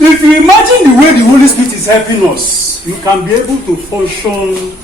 If you imagine the way the Holy Spirit is helping us, you can be able to function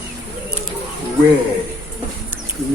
well,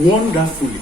wonderfully,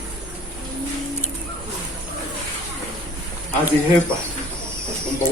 as a helper. Number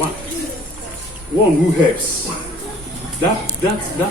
one who helps. That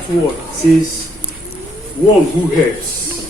word says one who helps,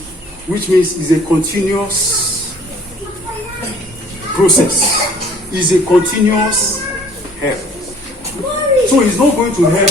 which means is a continuous process, is a continuous help. So he's not going to help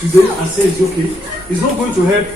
today and say it's okay. He's not going to help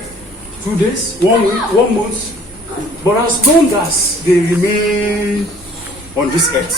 2 days, 1 week, 1 month. But as long as they remain on this earth,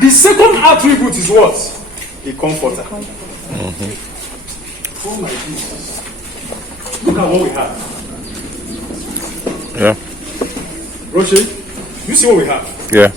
The second attribute is what? A comforter. Oh my Jesus. Look at what we have. Yeah. Roche, you see what we have? Yeah.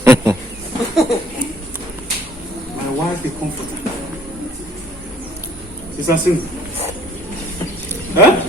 My wife, a comforter. It's as simple. Huh?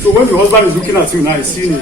So when the husband is looking at you now, he's seeing you.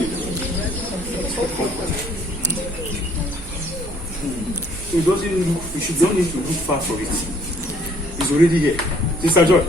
So he doesn't look, you should don't need to look far for it. It's already here. Sister Joy.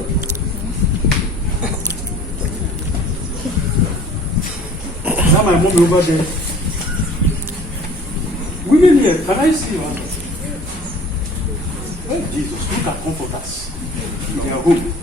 Now my mom over there. Women here, can I see you? Oh Jesus, look at comforters in their home.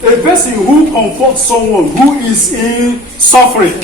A person who comforts someone who is in suffering.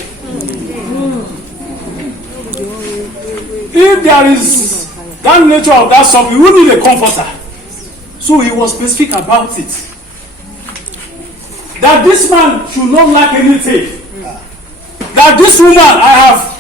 If there is that nature of that suffering, you need a comforter. So he was specific about it. That this man should not lack anything. That this woman I have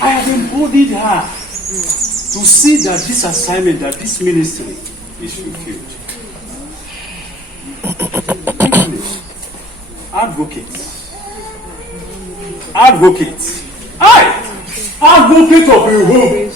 I have embodied her to see that this assignment, that this ministry is fulfilled. Advocate. Advocate of a home.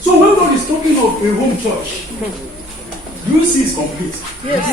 So when God is talking of a home church, you see it's complete. Yes.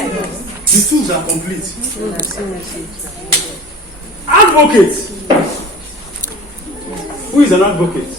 The tools are complete. Advocate. Who is an advocate?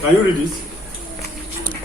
Can you read it?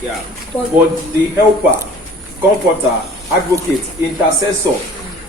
Yeah. But the helper, comforter, advocate, intercessor,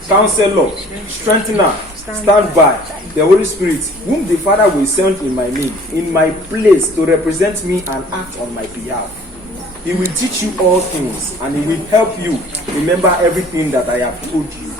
counselor, strengthener, stand by, the Holy Spirit, whom the Father will send in my name, in my place to represent me and act on my behalf. He will teach you all things, and he will help you remember everything that I have told you.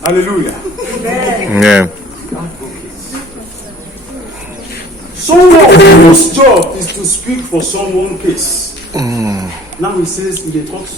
Hallelujah. Yeah. Someone whose job is to speak for someone's case. Now he says in the court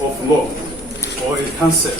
of law or a council.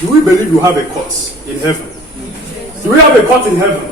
Do we believe you have a court in heaven? Do we have a court in heaven?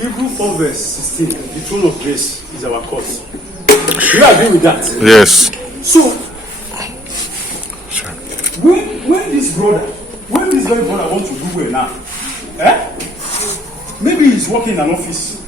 Hebrews 4 verse 16. The throne of grace is our court. Do you agree with that? Yes. So, when this very brother wants to do well now, maybe he's working in an office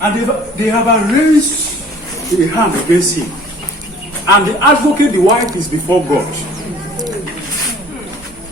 and they have arranged a hand against him, and the advocate, the wife, is before God.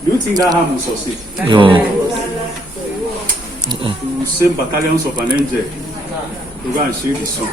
Do you think that hand will succeed? No. You will send battalions of an angel to go and shield the sun.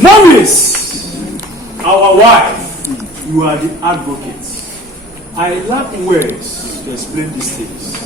Notice, our wife, you are the advocate. I lack words to explain these things,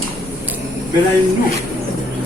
but I know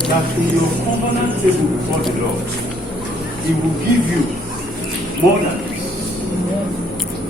that in your covenant table before the Lord, He will give you more than this.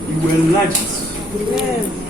He will enlarge it,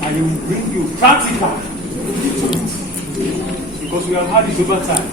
and He will bring you practical into it. Because we have had it over time.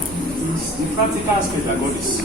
It's the practical aspect that God is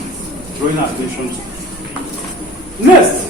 drawing our attention to. Next,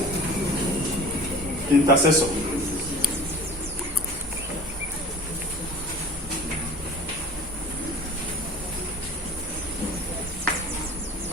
intercessor.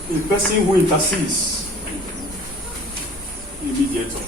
A person who intercedes. Mediator.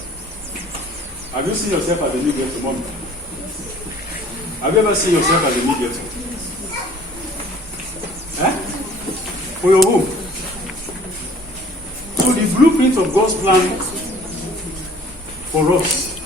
Have you seen yourself as a mediator, Mommy? Have you ever seen yourself as a mediator? For your home. So the blueprint of God's plan for us,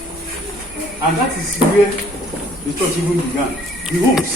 and that is where the church even began. The homes.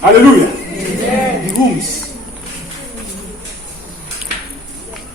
Hallelujah. The homes.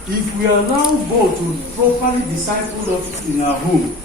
If we allow God to properly disciple us in our home,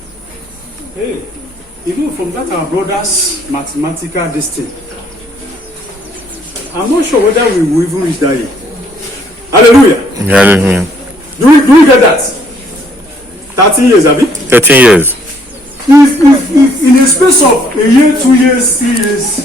even from that our brother's mathematical destiny, I'm not sure whether we will even reach that year. Hallelujah. Hallelujah. Do we get that? 13 years, have you? 13 years. if in the space of a year, 2 years, 3 years,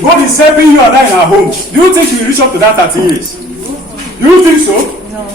God is helping you and I in our home, do you think you will reach up to that 13 years? Do you think so? No.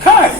Kai.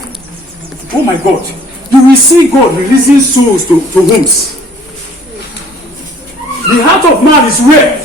Oh my God. You will see God releasing souls to homes. The heart of man is where?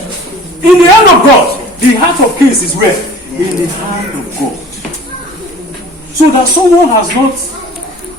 In the hand of God. The heart of kings is where? In the hand of God. So that someone has not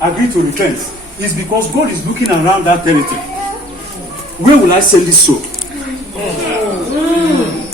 agreed to repent is because God is looking around that territory. Where will I send this soul?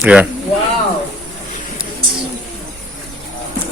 Yeah. Wow.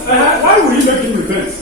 Why will he make him repent?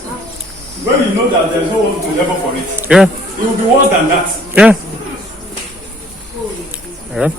When you know that there is no one to labor for it. Yeah. It will be worse than that. Yeah. Yeah.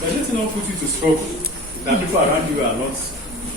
Does it not put you to struggle that people around you are not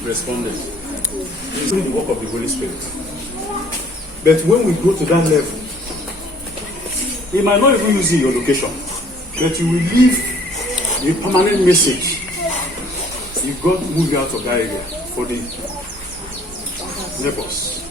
responding? It's only the work of the Holy Spirit. But when we go to that level, he might not even use your location, but you will leave a permanent message. If God move you out of that area for the neighbors.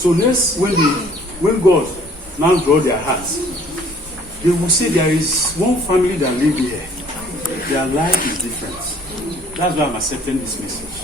So next, when God now draw their hearts, they will say there is one family that live here. Their life is different. That's why I'm accepting this message.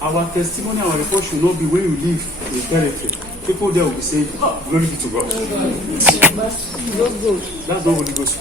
Our testimony, our report should not be when you live in territory. People there will be saying, oh, glory be to God. That's not Holy Ghost.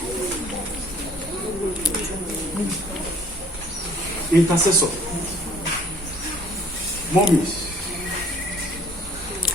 Intercessor. Mommies.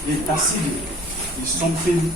Interceding is something.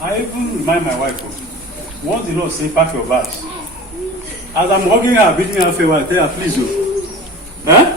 I even remind my wife of. Once the Lord say, pack your bags. As I'm hugging her, beating her favor, I tell her, please do. Huh?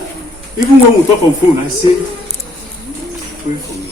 Even when we talk on phone, I say, pray for me.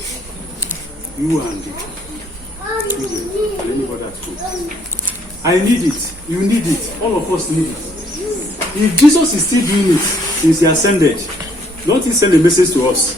You and the children, and anybody at home. I need it. You need it. All of us need it. If Jesus is still doing it since he ascended, don't he send a message to us?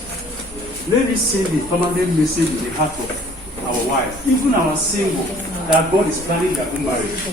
Let me send a permanent message in the heart of our wife, even our single, that God is planning their own marriage.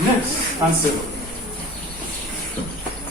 Next, counselor.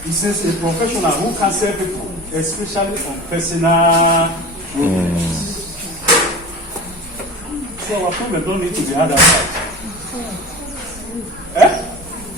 He says a professional who counsel people, especially on personal problems. So our problem don't need to be had outside.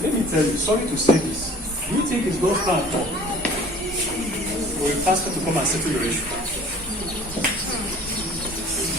Let me tell you, sorry to say this. Do you think it's God's plan for a pastor to come and settle your issue?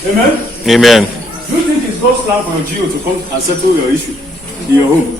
Amen? Amen. Do you think it's God's plan for your GO to come and settle your issue in your home?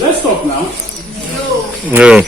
Let's talk now. No.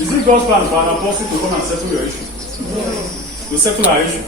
Is it God's plan for an apostle to come and settle your issue? No. To settle our issue?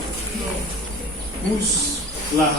Whose plan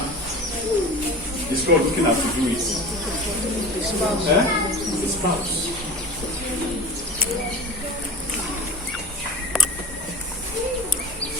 is God looking at to do it? His spouse. His spouse.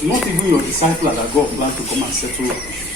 Not even your disciple that God plans to come and settle our issue.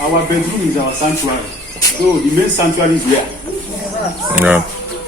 Our bedroom is our sanctuary. So the main sanctuary is here. Yeah.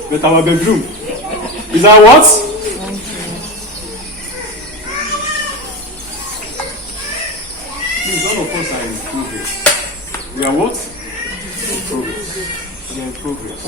But our bedroom is our what? Please, all of us are in progress. We are what? In progress. We are in progress.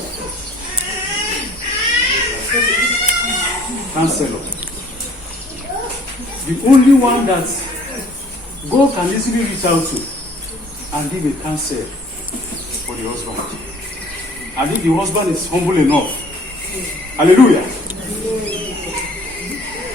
Counselor. The only one that God can easily reach out to and give a counsel for the husband. And if the husband is humble enough, hallelujah,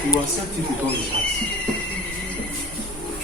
he will accept it with all his heart.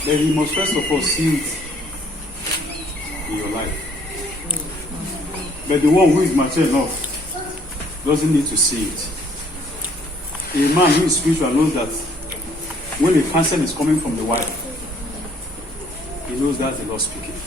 Then he must first of all see it in your life. But the one who is mature enough doesn't need to see it. A man who is spiritual knows that when the counsel is coming from the wife, he knows that's the Lord speaking.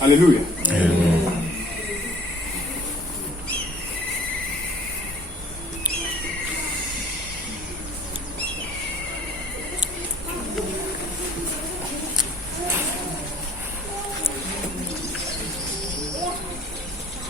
Hallelujah. Amen.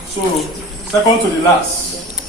So, second to the last,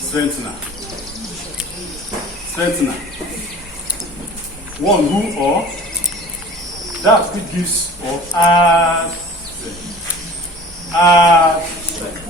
strengthener. Strengthener. One who or that which gives or adds strength.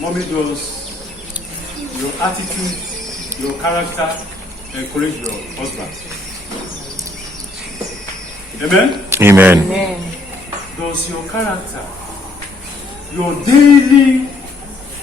mommy does your attitude, your character encourage your husband? Amen? Amen. Does your character, your daily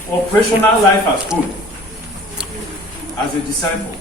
operational life at home as a disciple,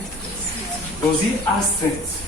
does it add strength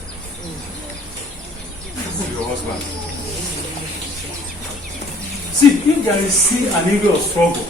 to your husband? See, if there is still an area of struggle,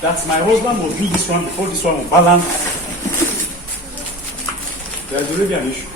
that my husband will do this one before this one will balance, there is already an issue.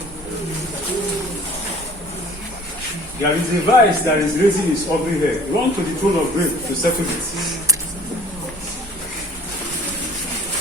There is a vice that is raising his ugly head. Run to the throne of grace to settle it.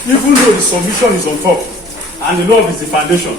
Even though the submission is on top and the love is the foundation.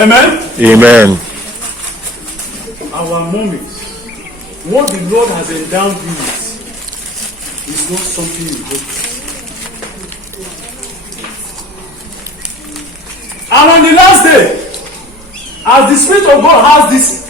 Amen? Amen. Our mommies, what the Lord has endowed you with is not something you do. And on the last day, as the Spirit of God has these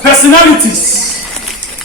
personalities,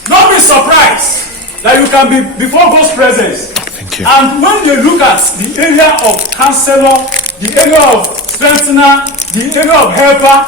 don't be surprised that you can be before God's presence. Thank you. And when they look at the area of counselor, the area of strengthener, the area of helper,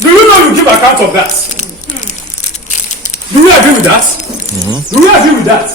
do you know you give account of that? Do you agree with that? Do you agree with that?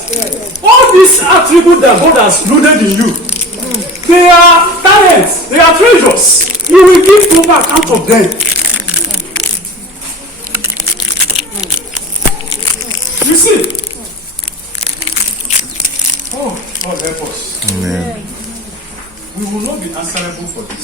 All these attributes that God has loaded in you, they are talents, they are treasures. You will give proper account of them. You see? Oh, God help us. Amen. We will not be answerable for this.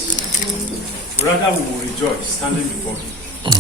Rather, we will rejoice standing before Him.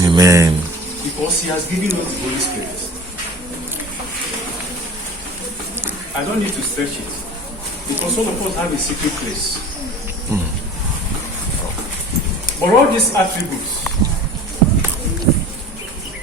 Amen. Because He has given us the Holy Spirit. I don't need to stretch it. Because all of us have a secret place. But all these attributes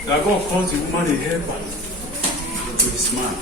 that God calls the woman a helper to His man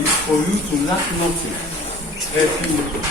is for you to lack nothing, helping you.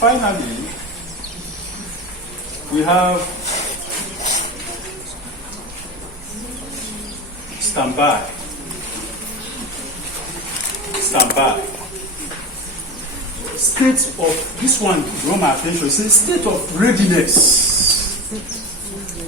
Finally, we have stand by. Stand by. State of, this one draw my attention, it says state of readiness.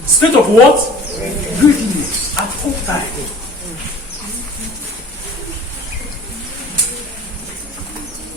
State of what? Readiness at all time.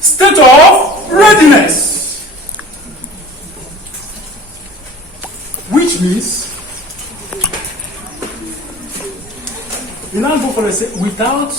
State of readiness. Which means, you now go for a say, without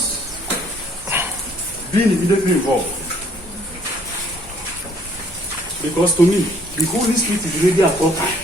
being immediately involved. Because to me, the Holy Spirit is ready at all time.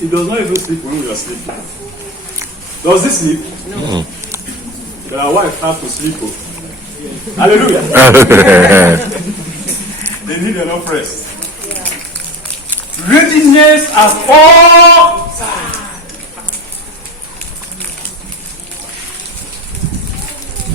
He does not even sleep when we are sleeping. Does he sleep? No. Your wife has to sleep. Oh. Hallelujah. They need enough rest. Readiness at all times.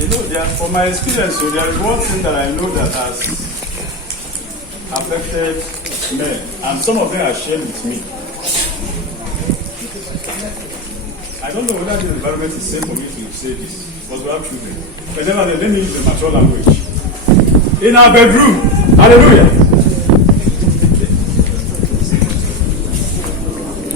You know, from my experience, so there is one thing that I know that has affected men, and some of them are shared with me. I don't know whether the environment is safe for me to say this, because we have children. But then let me use the mature language. In our bedroom, hallelujah.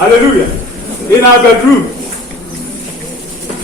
Hallelujah. In our bedroom.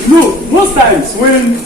No, most times when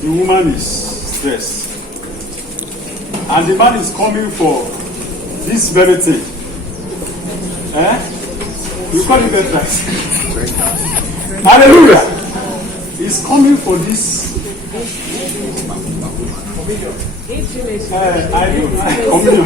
the woman is stressed and the man is coming for this very thing, you call it better. Hallelujah. He's coming for this. Communion.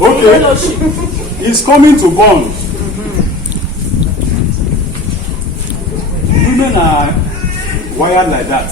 Okay. He's coming to bond. Women are wired like that.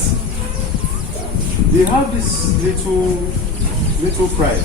They have this little pride.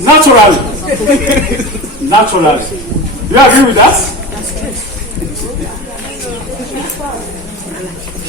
Naturally. Naturally. You agree with that?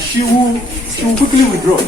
She will quickly withdraw.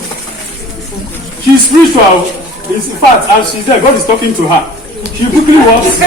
She's spiritual. In fact, as she's there, God is talking to her. She quickly walks.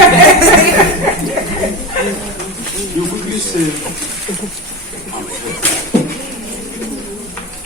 You quickly say,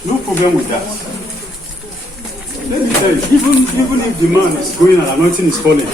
no problem with that. Let me tell you, even if the man is going and anointing is falling,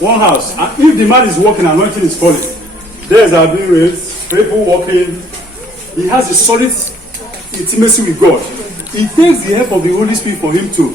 one house, and if the man is walking and anointing is falling, there's are being raised, people walking, he has a solid intimacy with God. It takes the help of the Holy Spirit for him to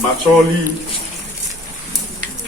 maturely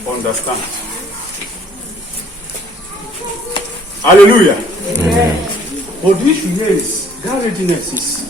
understand. Hallelujah. Amen. But the issue here is that readiness is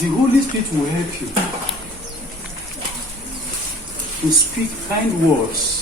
the Holy Spirit will help you to speak kind words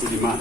to the man.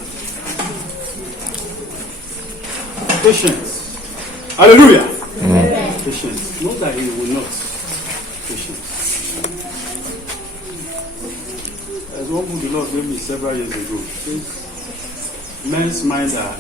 Patience. Hallelujah. Amen. Patience. Not that he will not. Patience. As one who the Lord gave me several years ago. Men's minds are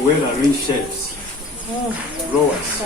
well-arranged shelves. Drawers.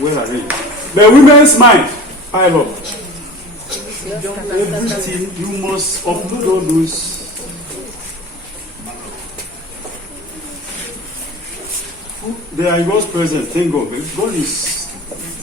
Well-arranged. But women's mind, pile up. Everything, you must upload all those. They are in God's presence, thank God. But God is,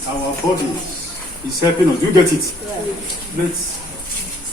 our body is helping us. Do you get it? Yeah. But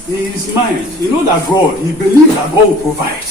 in his mind, you know that God, he believes that God will provide.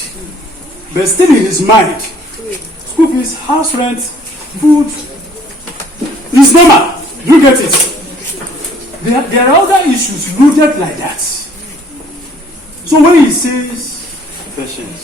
But still in his mind, school fees, house rent, food, it's normal. Do you get it? There are other issues rooted like that. So when he says patience,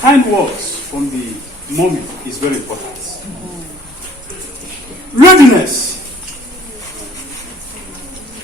kind words from the mommy is very important. Readiness.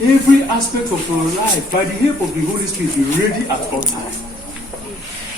Every aspect of your life, by the help of the Holy Spirit, be ready at all times.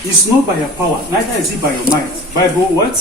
It's not by your power, neither is it by your mind. By what?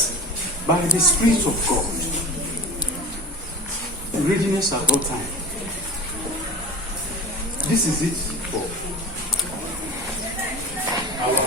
By the Spirit of God. Readiness at all times. This is it for our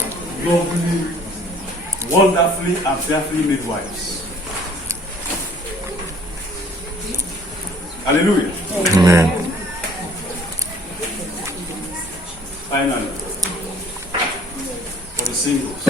lovely, wonderfully and fearfully made wives. Hallelujah. Amen. Finally, for the singles.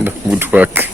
That would work.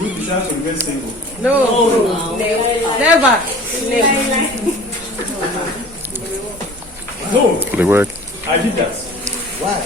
You desire to remain single. No. Never. No, Would it work? I did that. Why?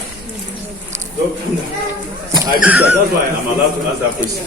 I did that. That's why I'm allowed to ask that question.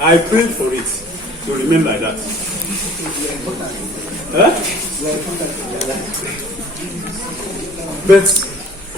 I prayed for it to remain like that. Huh? But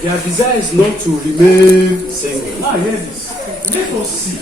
their desire is not to remain single. Now hear this. Let us see.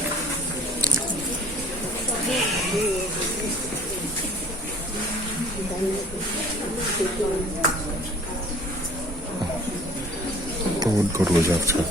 What God was after.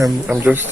I'm just.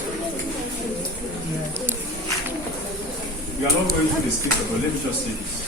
You are not going through the scripture, but let me just say this.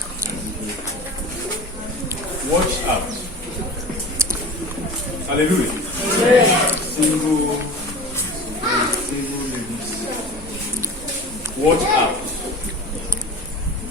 Watch out. Hallelujah. Single ladies. Watch out.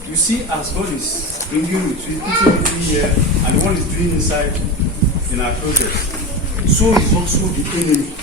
You see, as God is bringing you to putting here, and the one is doing inside in our closet, so is also the enemy.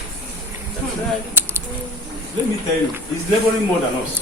Let me tell you, he's laboring more than us.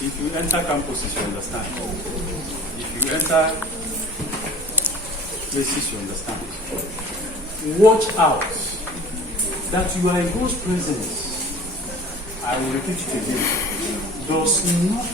If you enter campuses, you understand. If you enter places, you understand. Watch out that you are in God's presence. I will repeat it again. Does not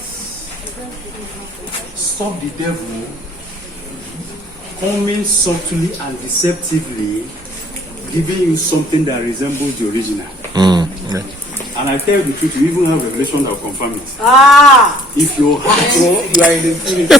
stop the devil coming subtly and deceptively, giving you something that resembles the original. Yeah. And I tell you the truth, you even have revelation that will confirm it. If your heart, You are in the spirit.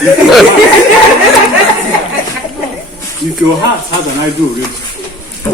if your heart has an idol already,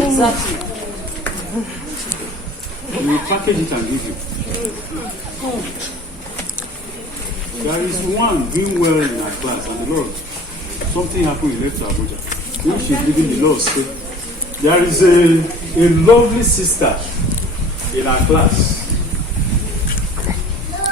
Exactly. we will package it and give you. There is one doing well in her class, and the Lord, something happened, he left to Abuja. When she's leaving, the Lord said, there is a lovely sister in her class.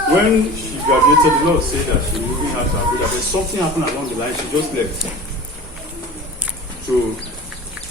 When she graduated, the Lord said that she's moving out to Abuja, but something happened along the line, she just left. So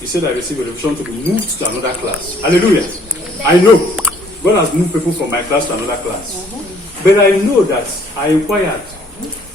he said, I received a revelation to be moved to another class. Hallelujah. I know God has moved people from my class to another class. But I know that I inquired.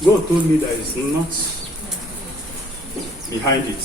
God told me that it's not behind it.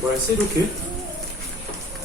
But I said, okay,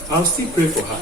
I'll still pray for her.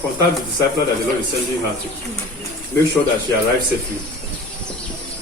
Contact the disciple that the Lord is sending her to. Make sure that she arrives safely.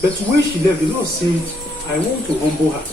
But when she left, the Lord said, I want to humble her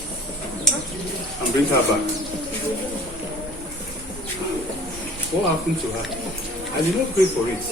and bring her back. What happened to her? I did not pray for it.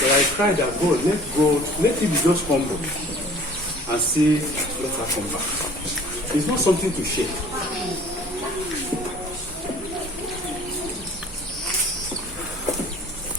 But I cried that God, let it be just humble and say, let her come back. It's not something to share.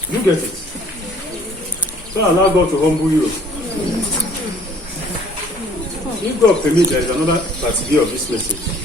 You get it? Don't allow God to humble you. If God permits, there is another part B of this message.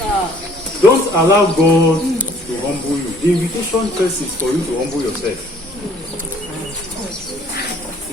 Don't allow God to humble you. The invitation first is for you to humble yourself.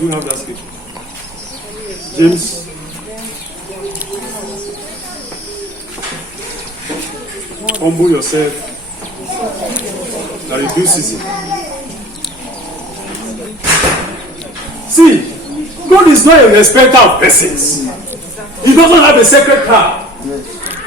You have that scripture. James. Humble yourself. That reduces it. See, God is not a respecter of persons. He doesn't have a sacred car.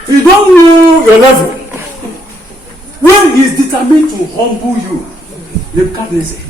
He don't know your level. When he is determined to humble you, the Nebuchadnezzar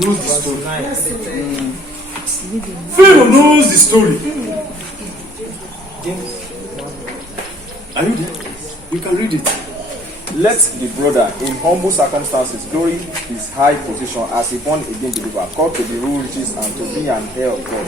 knows the story. Pharaoh knows the story. Are you there? You can read it. Let the brother in humble circumstances glory his high position as a born again believer, called to the rule riches and to be an heir of God.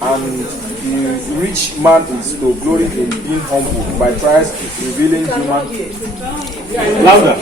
And the rich man is to glory in being humble by trials revealing human. Louder.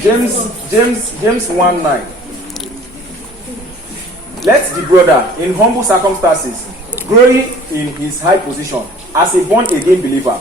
James 1:9. Let the brother in humble circumstances glory in his high position as a born again believer,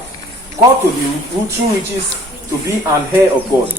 called to the true riches to be an heir of God.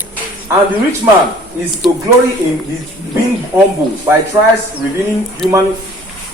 And the rich man is to glory in his being humble by trials revealing human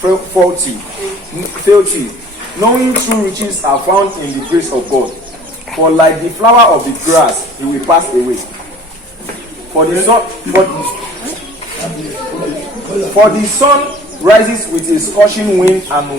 frailty, knowing true riches are found in the grace of God. For like the flower of the grass, he will pass away. For the sun rises with a scorching wind and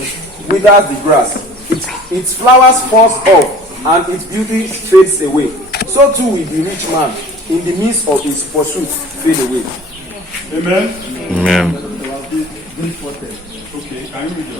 withers the grass. Its flowers falls off, and its beauty fades away. So too will the rich man, in the midst of his pursuit, fade away. Amen. Amen. Okay, can you read it?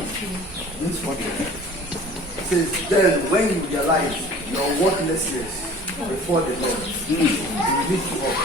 This what it says. Then when you realize your worthlessness before the Lord, He will lift you up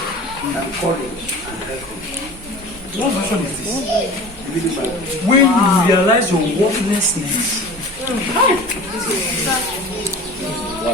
and courage and help you. What version is this? When When you realize your worthlessness.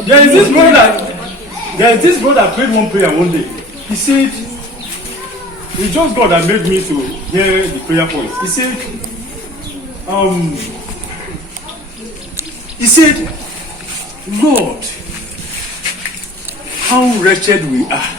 There is this brother prayed one prayer one day. He said, it's just God that made me to hear the prayer point. He said, Lord, how wretched we are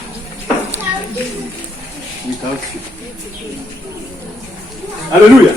without you. Hallelujah.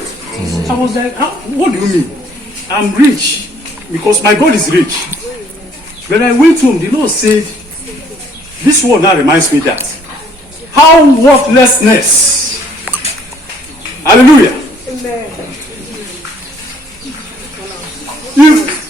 I was like, what do you mean? I'm rich because my God is rich. When I went home, the Lord said, this word now reminds me that how worthlessness. Hallelujah. Amen.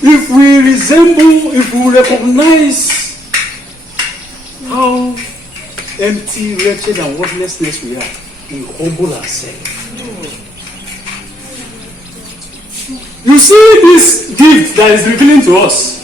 If we recognize how empty, wretched, and worthlessness we are, we humble ourselves. You see this gift that is revealing to us,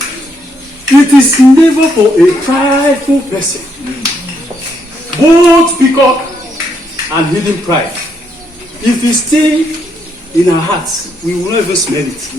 it is never for a prideful person. Both peacock and hidden pride. If it stay in our hearts, we will never smell it.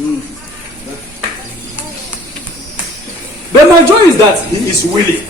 But my joy is that he is willing.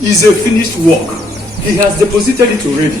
It's a finished work. He has deposited it already.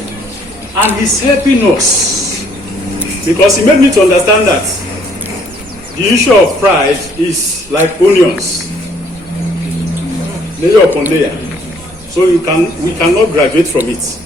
And he's helping us Because he made me to understand that the issue of pride is like onions, layer upon layer. So we cannot graduate from it.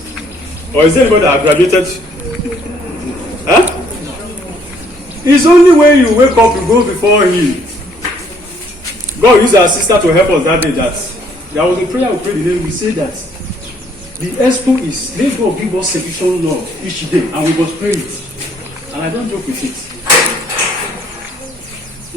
Or is there anybody that graduated? Huh? It's only when you wake up, you go before him. God used our sister to help us that day. That there was a prayer we prayed in the name. We said that the expo is, let God give us sufficient love each day, and we must pray it. And I don't joke with it.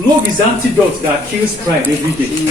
Love is the antidote that kills pride every day.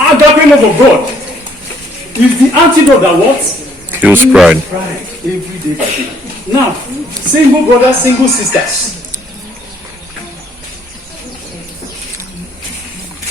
Agape love of God is the antidote that what? Kills pride. Pride every day by day. Now, single brothers, single sisters,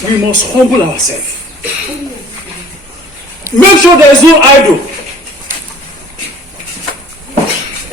we must humble ourselves. Make sure there is no idol.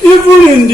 Even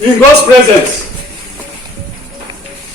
in God's presence.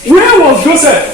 Where was Joseph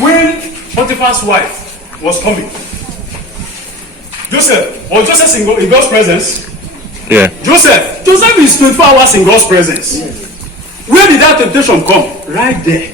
when Potiphar's wife was coming? Was Joseph in God's presence? Yeah. Joseph is 24 hours in God's presence. Yes. Where did that temptation come? Right there.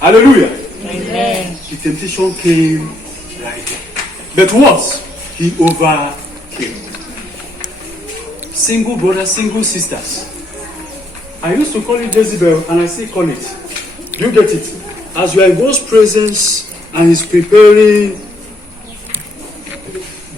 Hallelujah. Amen. The temptation came right there. But what? He overcame. Single brothers, single sisters. I used to call it Jezebel, and I still call it. You get it? As you are in God's presence and He's preparing,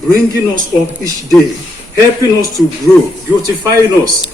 bringing us up each day, helping us to grow, beautifying us.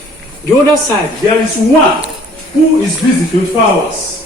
The other side, there is one who is busy 24 hours.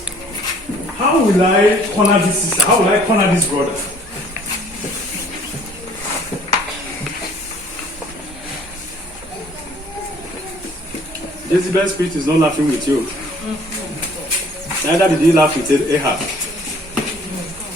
How will I corner this sister? How will I corner this brother? Jezebel's spirit is not laughing with you. Neither did he laugh with Ahab.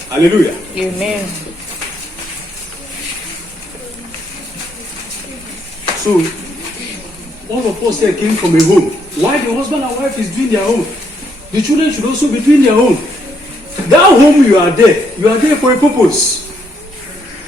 Hallelujah. Amen. So, all of us here came from a home. Why the husband and wife is doing their own? The children should also be doing their own. That home you are there for a purpose.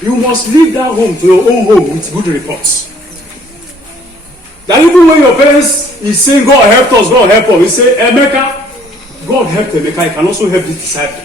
You must leave that home to your own home with good reports. That even when your parents is saying, God help us, God help us, you say, Emeka, God helped Emeka, he can also help this disciple.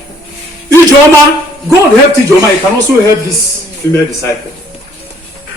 Ijoma, God helped Ijoma, he can also help this female disciple.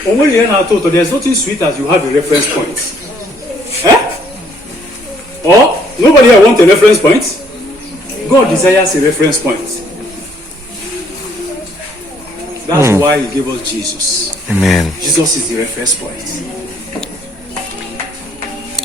And when you hear our thought, there's nothing sweet as you have a reference point. Or nobody here wants a reference point. God desires a reference point. That's why He gave us Jesus. Amen. Jesus is the reference point.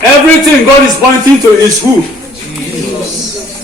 Everything God is pointing to is who? Jesus.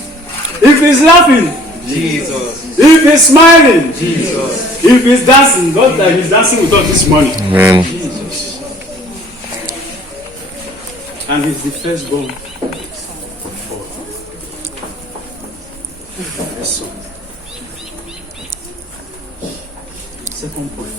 If He's laughing, Jesus. If He's smiling, Jesus. If He's dancing, God like He's dancing with us this morning. Amen. Jesus. And He's the firstborn. Yes, sir. Second point.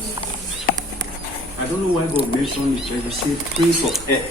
I don't know why God mentioned it, but He said Prince of Air.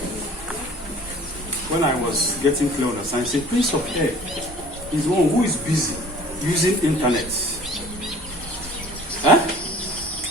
When I was getting clear on the sign, He said Prince of Air is one who is busy using internet.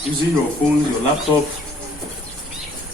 Using your phone, your laptop.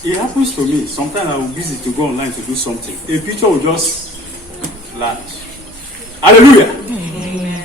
It happens to me. Sometimes I will be busy to go online to do something. A picture will just land. Hallelujah. Amen.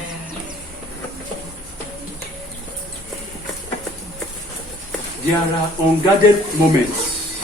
There are unguarded moments.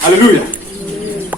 Hallelujah. Amen.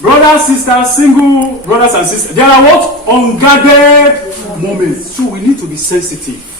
Brothers, sisters, single brothers and sisters, there are what? Unguarded moments. So we need to be sensitive.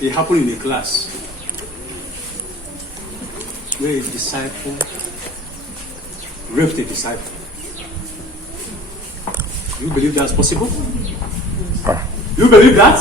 It happened in a class where a disciple raped a disciple. You believe that's possible? You believe that?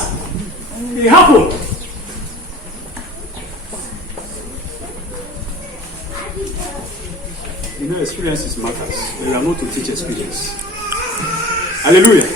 It happened. You know, experiences matters. We are not to teach experience. Hallelujah.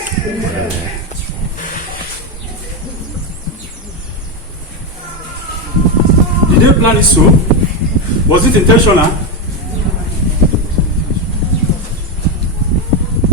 Did they plan it so? Was it intentional?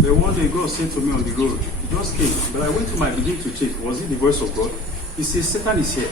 The one day God said to me on the road, he just came, but I went to my beginning to check. Was it the voice of God? He said, Satan is here.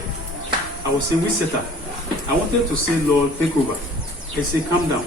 I was saying, which Satan? I wanted to say, Lord, take over. He said, calm down.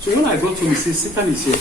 So when I got to him, he said, Satan is here.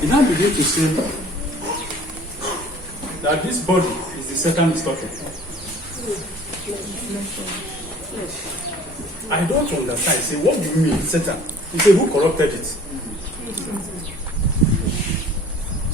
He now began to say that this body is the Satan is talking. I don't understand. He said, what do you mean, Satan? He said, who corrupted it?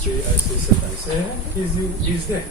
So I said, Satan. He said, he's there.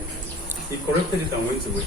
He corrupted it and went away.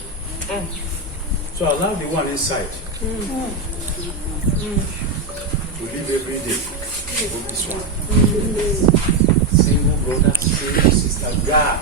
So I allowed the one inside to live every day with this one. Single brother, single sister, guard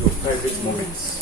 your private moments.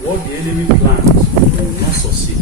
What the enemy plans will not succeed.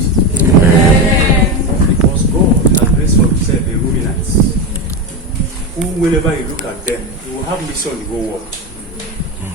Because God has raised for himself the Reubenites, who, whenever you look at them, you will have mission on the whole world.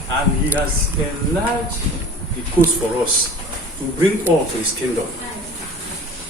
And he has enlarged the coast for us to bring all to his kingdom.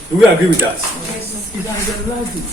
Do we agree with that? Yes. He has enlarged it.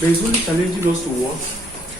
But he's only challenging us to what?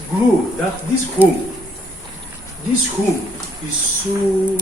Grow. That this home is so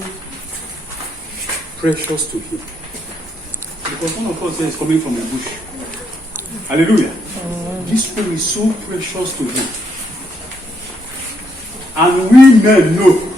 precious to him. Because one of us here is coming from the bush. Hallelujah. This home is so precious to him. And we men know.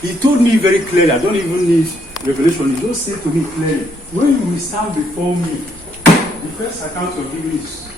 He told me very clearly, I don't even need revelation. He just said to me clearly, when you will stand before me, the first account you're giving is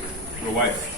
your wife.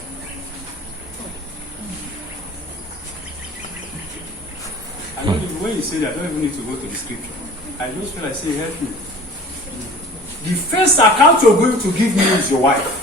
I don't even, when you say that, I don't even need to go to the scripture. I just feel like say, help me. The first account you're going to give me is your wife.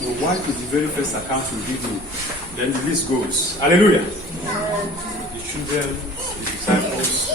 Your wife is the very first account you give me. Then the list goes. Hallelujah. The children, the disciples.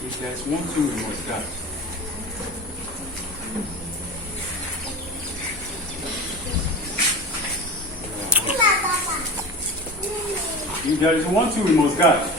If there's one thing we must guard, if there is one thing we must guard,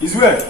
is where?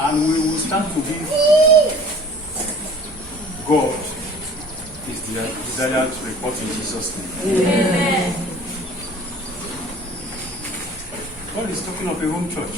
And we will start to give God his desired report in Jesus' name. Amen. God is talking of a home church.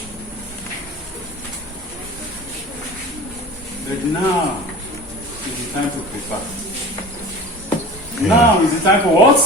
But now is the time to prepare. Now is the time for what?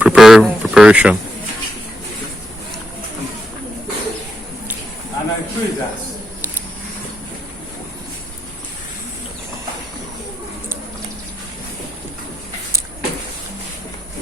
Preparation. And I pray that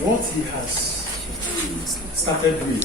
what he has started with,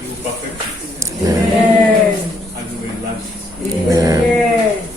he will perfect it. Amen. And he will enlarge it. Amen.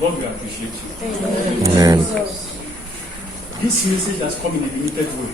Lord, we appreciate you. Amen. This message has come in a limited way.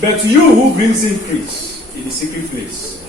But you who brings increase in the secret place,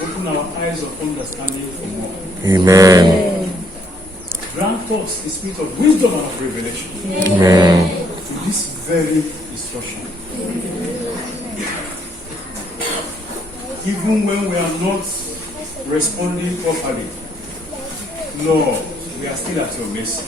open our eyes of understanding for more. Amen. Grant us the spirit of wisdom and of revelation. Amen. To this very instruction. Even when we are not responding properly, Lord, we are still at your mercy.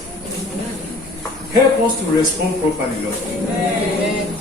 Help us to respond properly, Lord. Amen.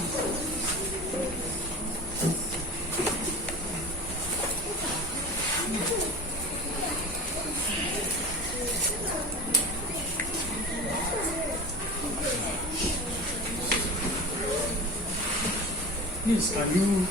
Please, can you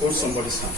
hold somebody's hand?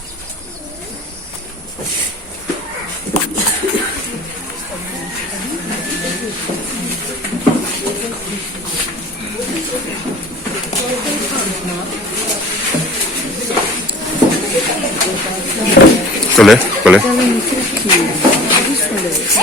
Kole.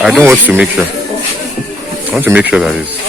I don't want to make sure. I want to make sure that it's.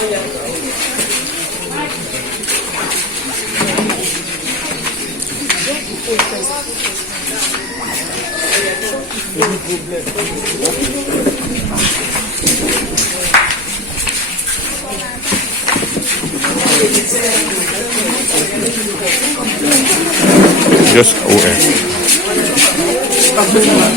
Just ON.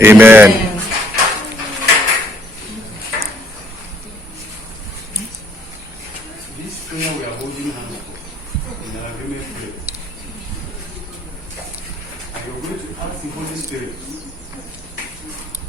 Amen. This prayer we are holding hands for in an agreement prayer. And you're going to ask the Holy Spirit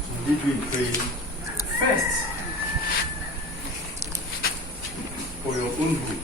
to lead you in praying first for your own good.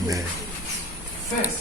Amen. First,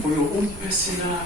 for your own personal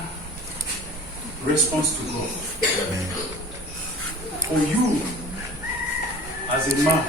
response to God. For you, as a man,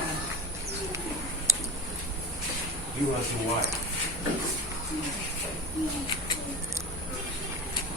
you as a wife,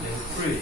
then pray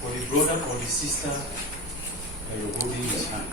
for the brother or the sister that you're holding his hand.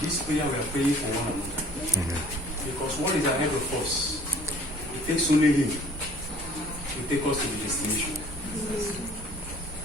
This prayer we are praying for one another. Because what is ahead of us, it takes only Him to take us to the destination.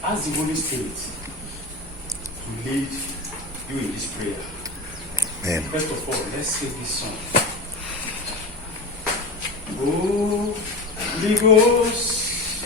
Ask the Holy Spirit to lead you in this prayer. Amen. First of all, let's sing this song. Holy Ghost,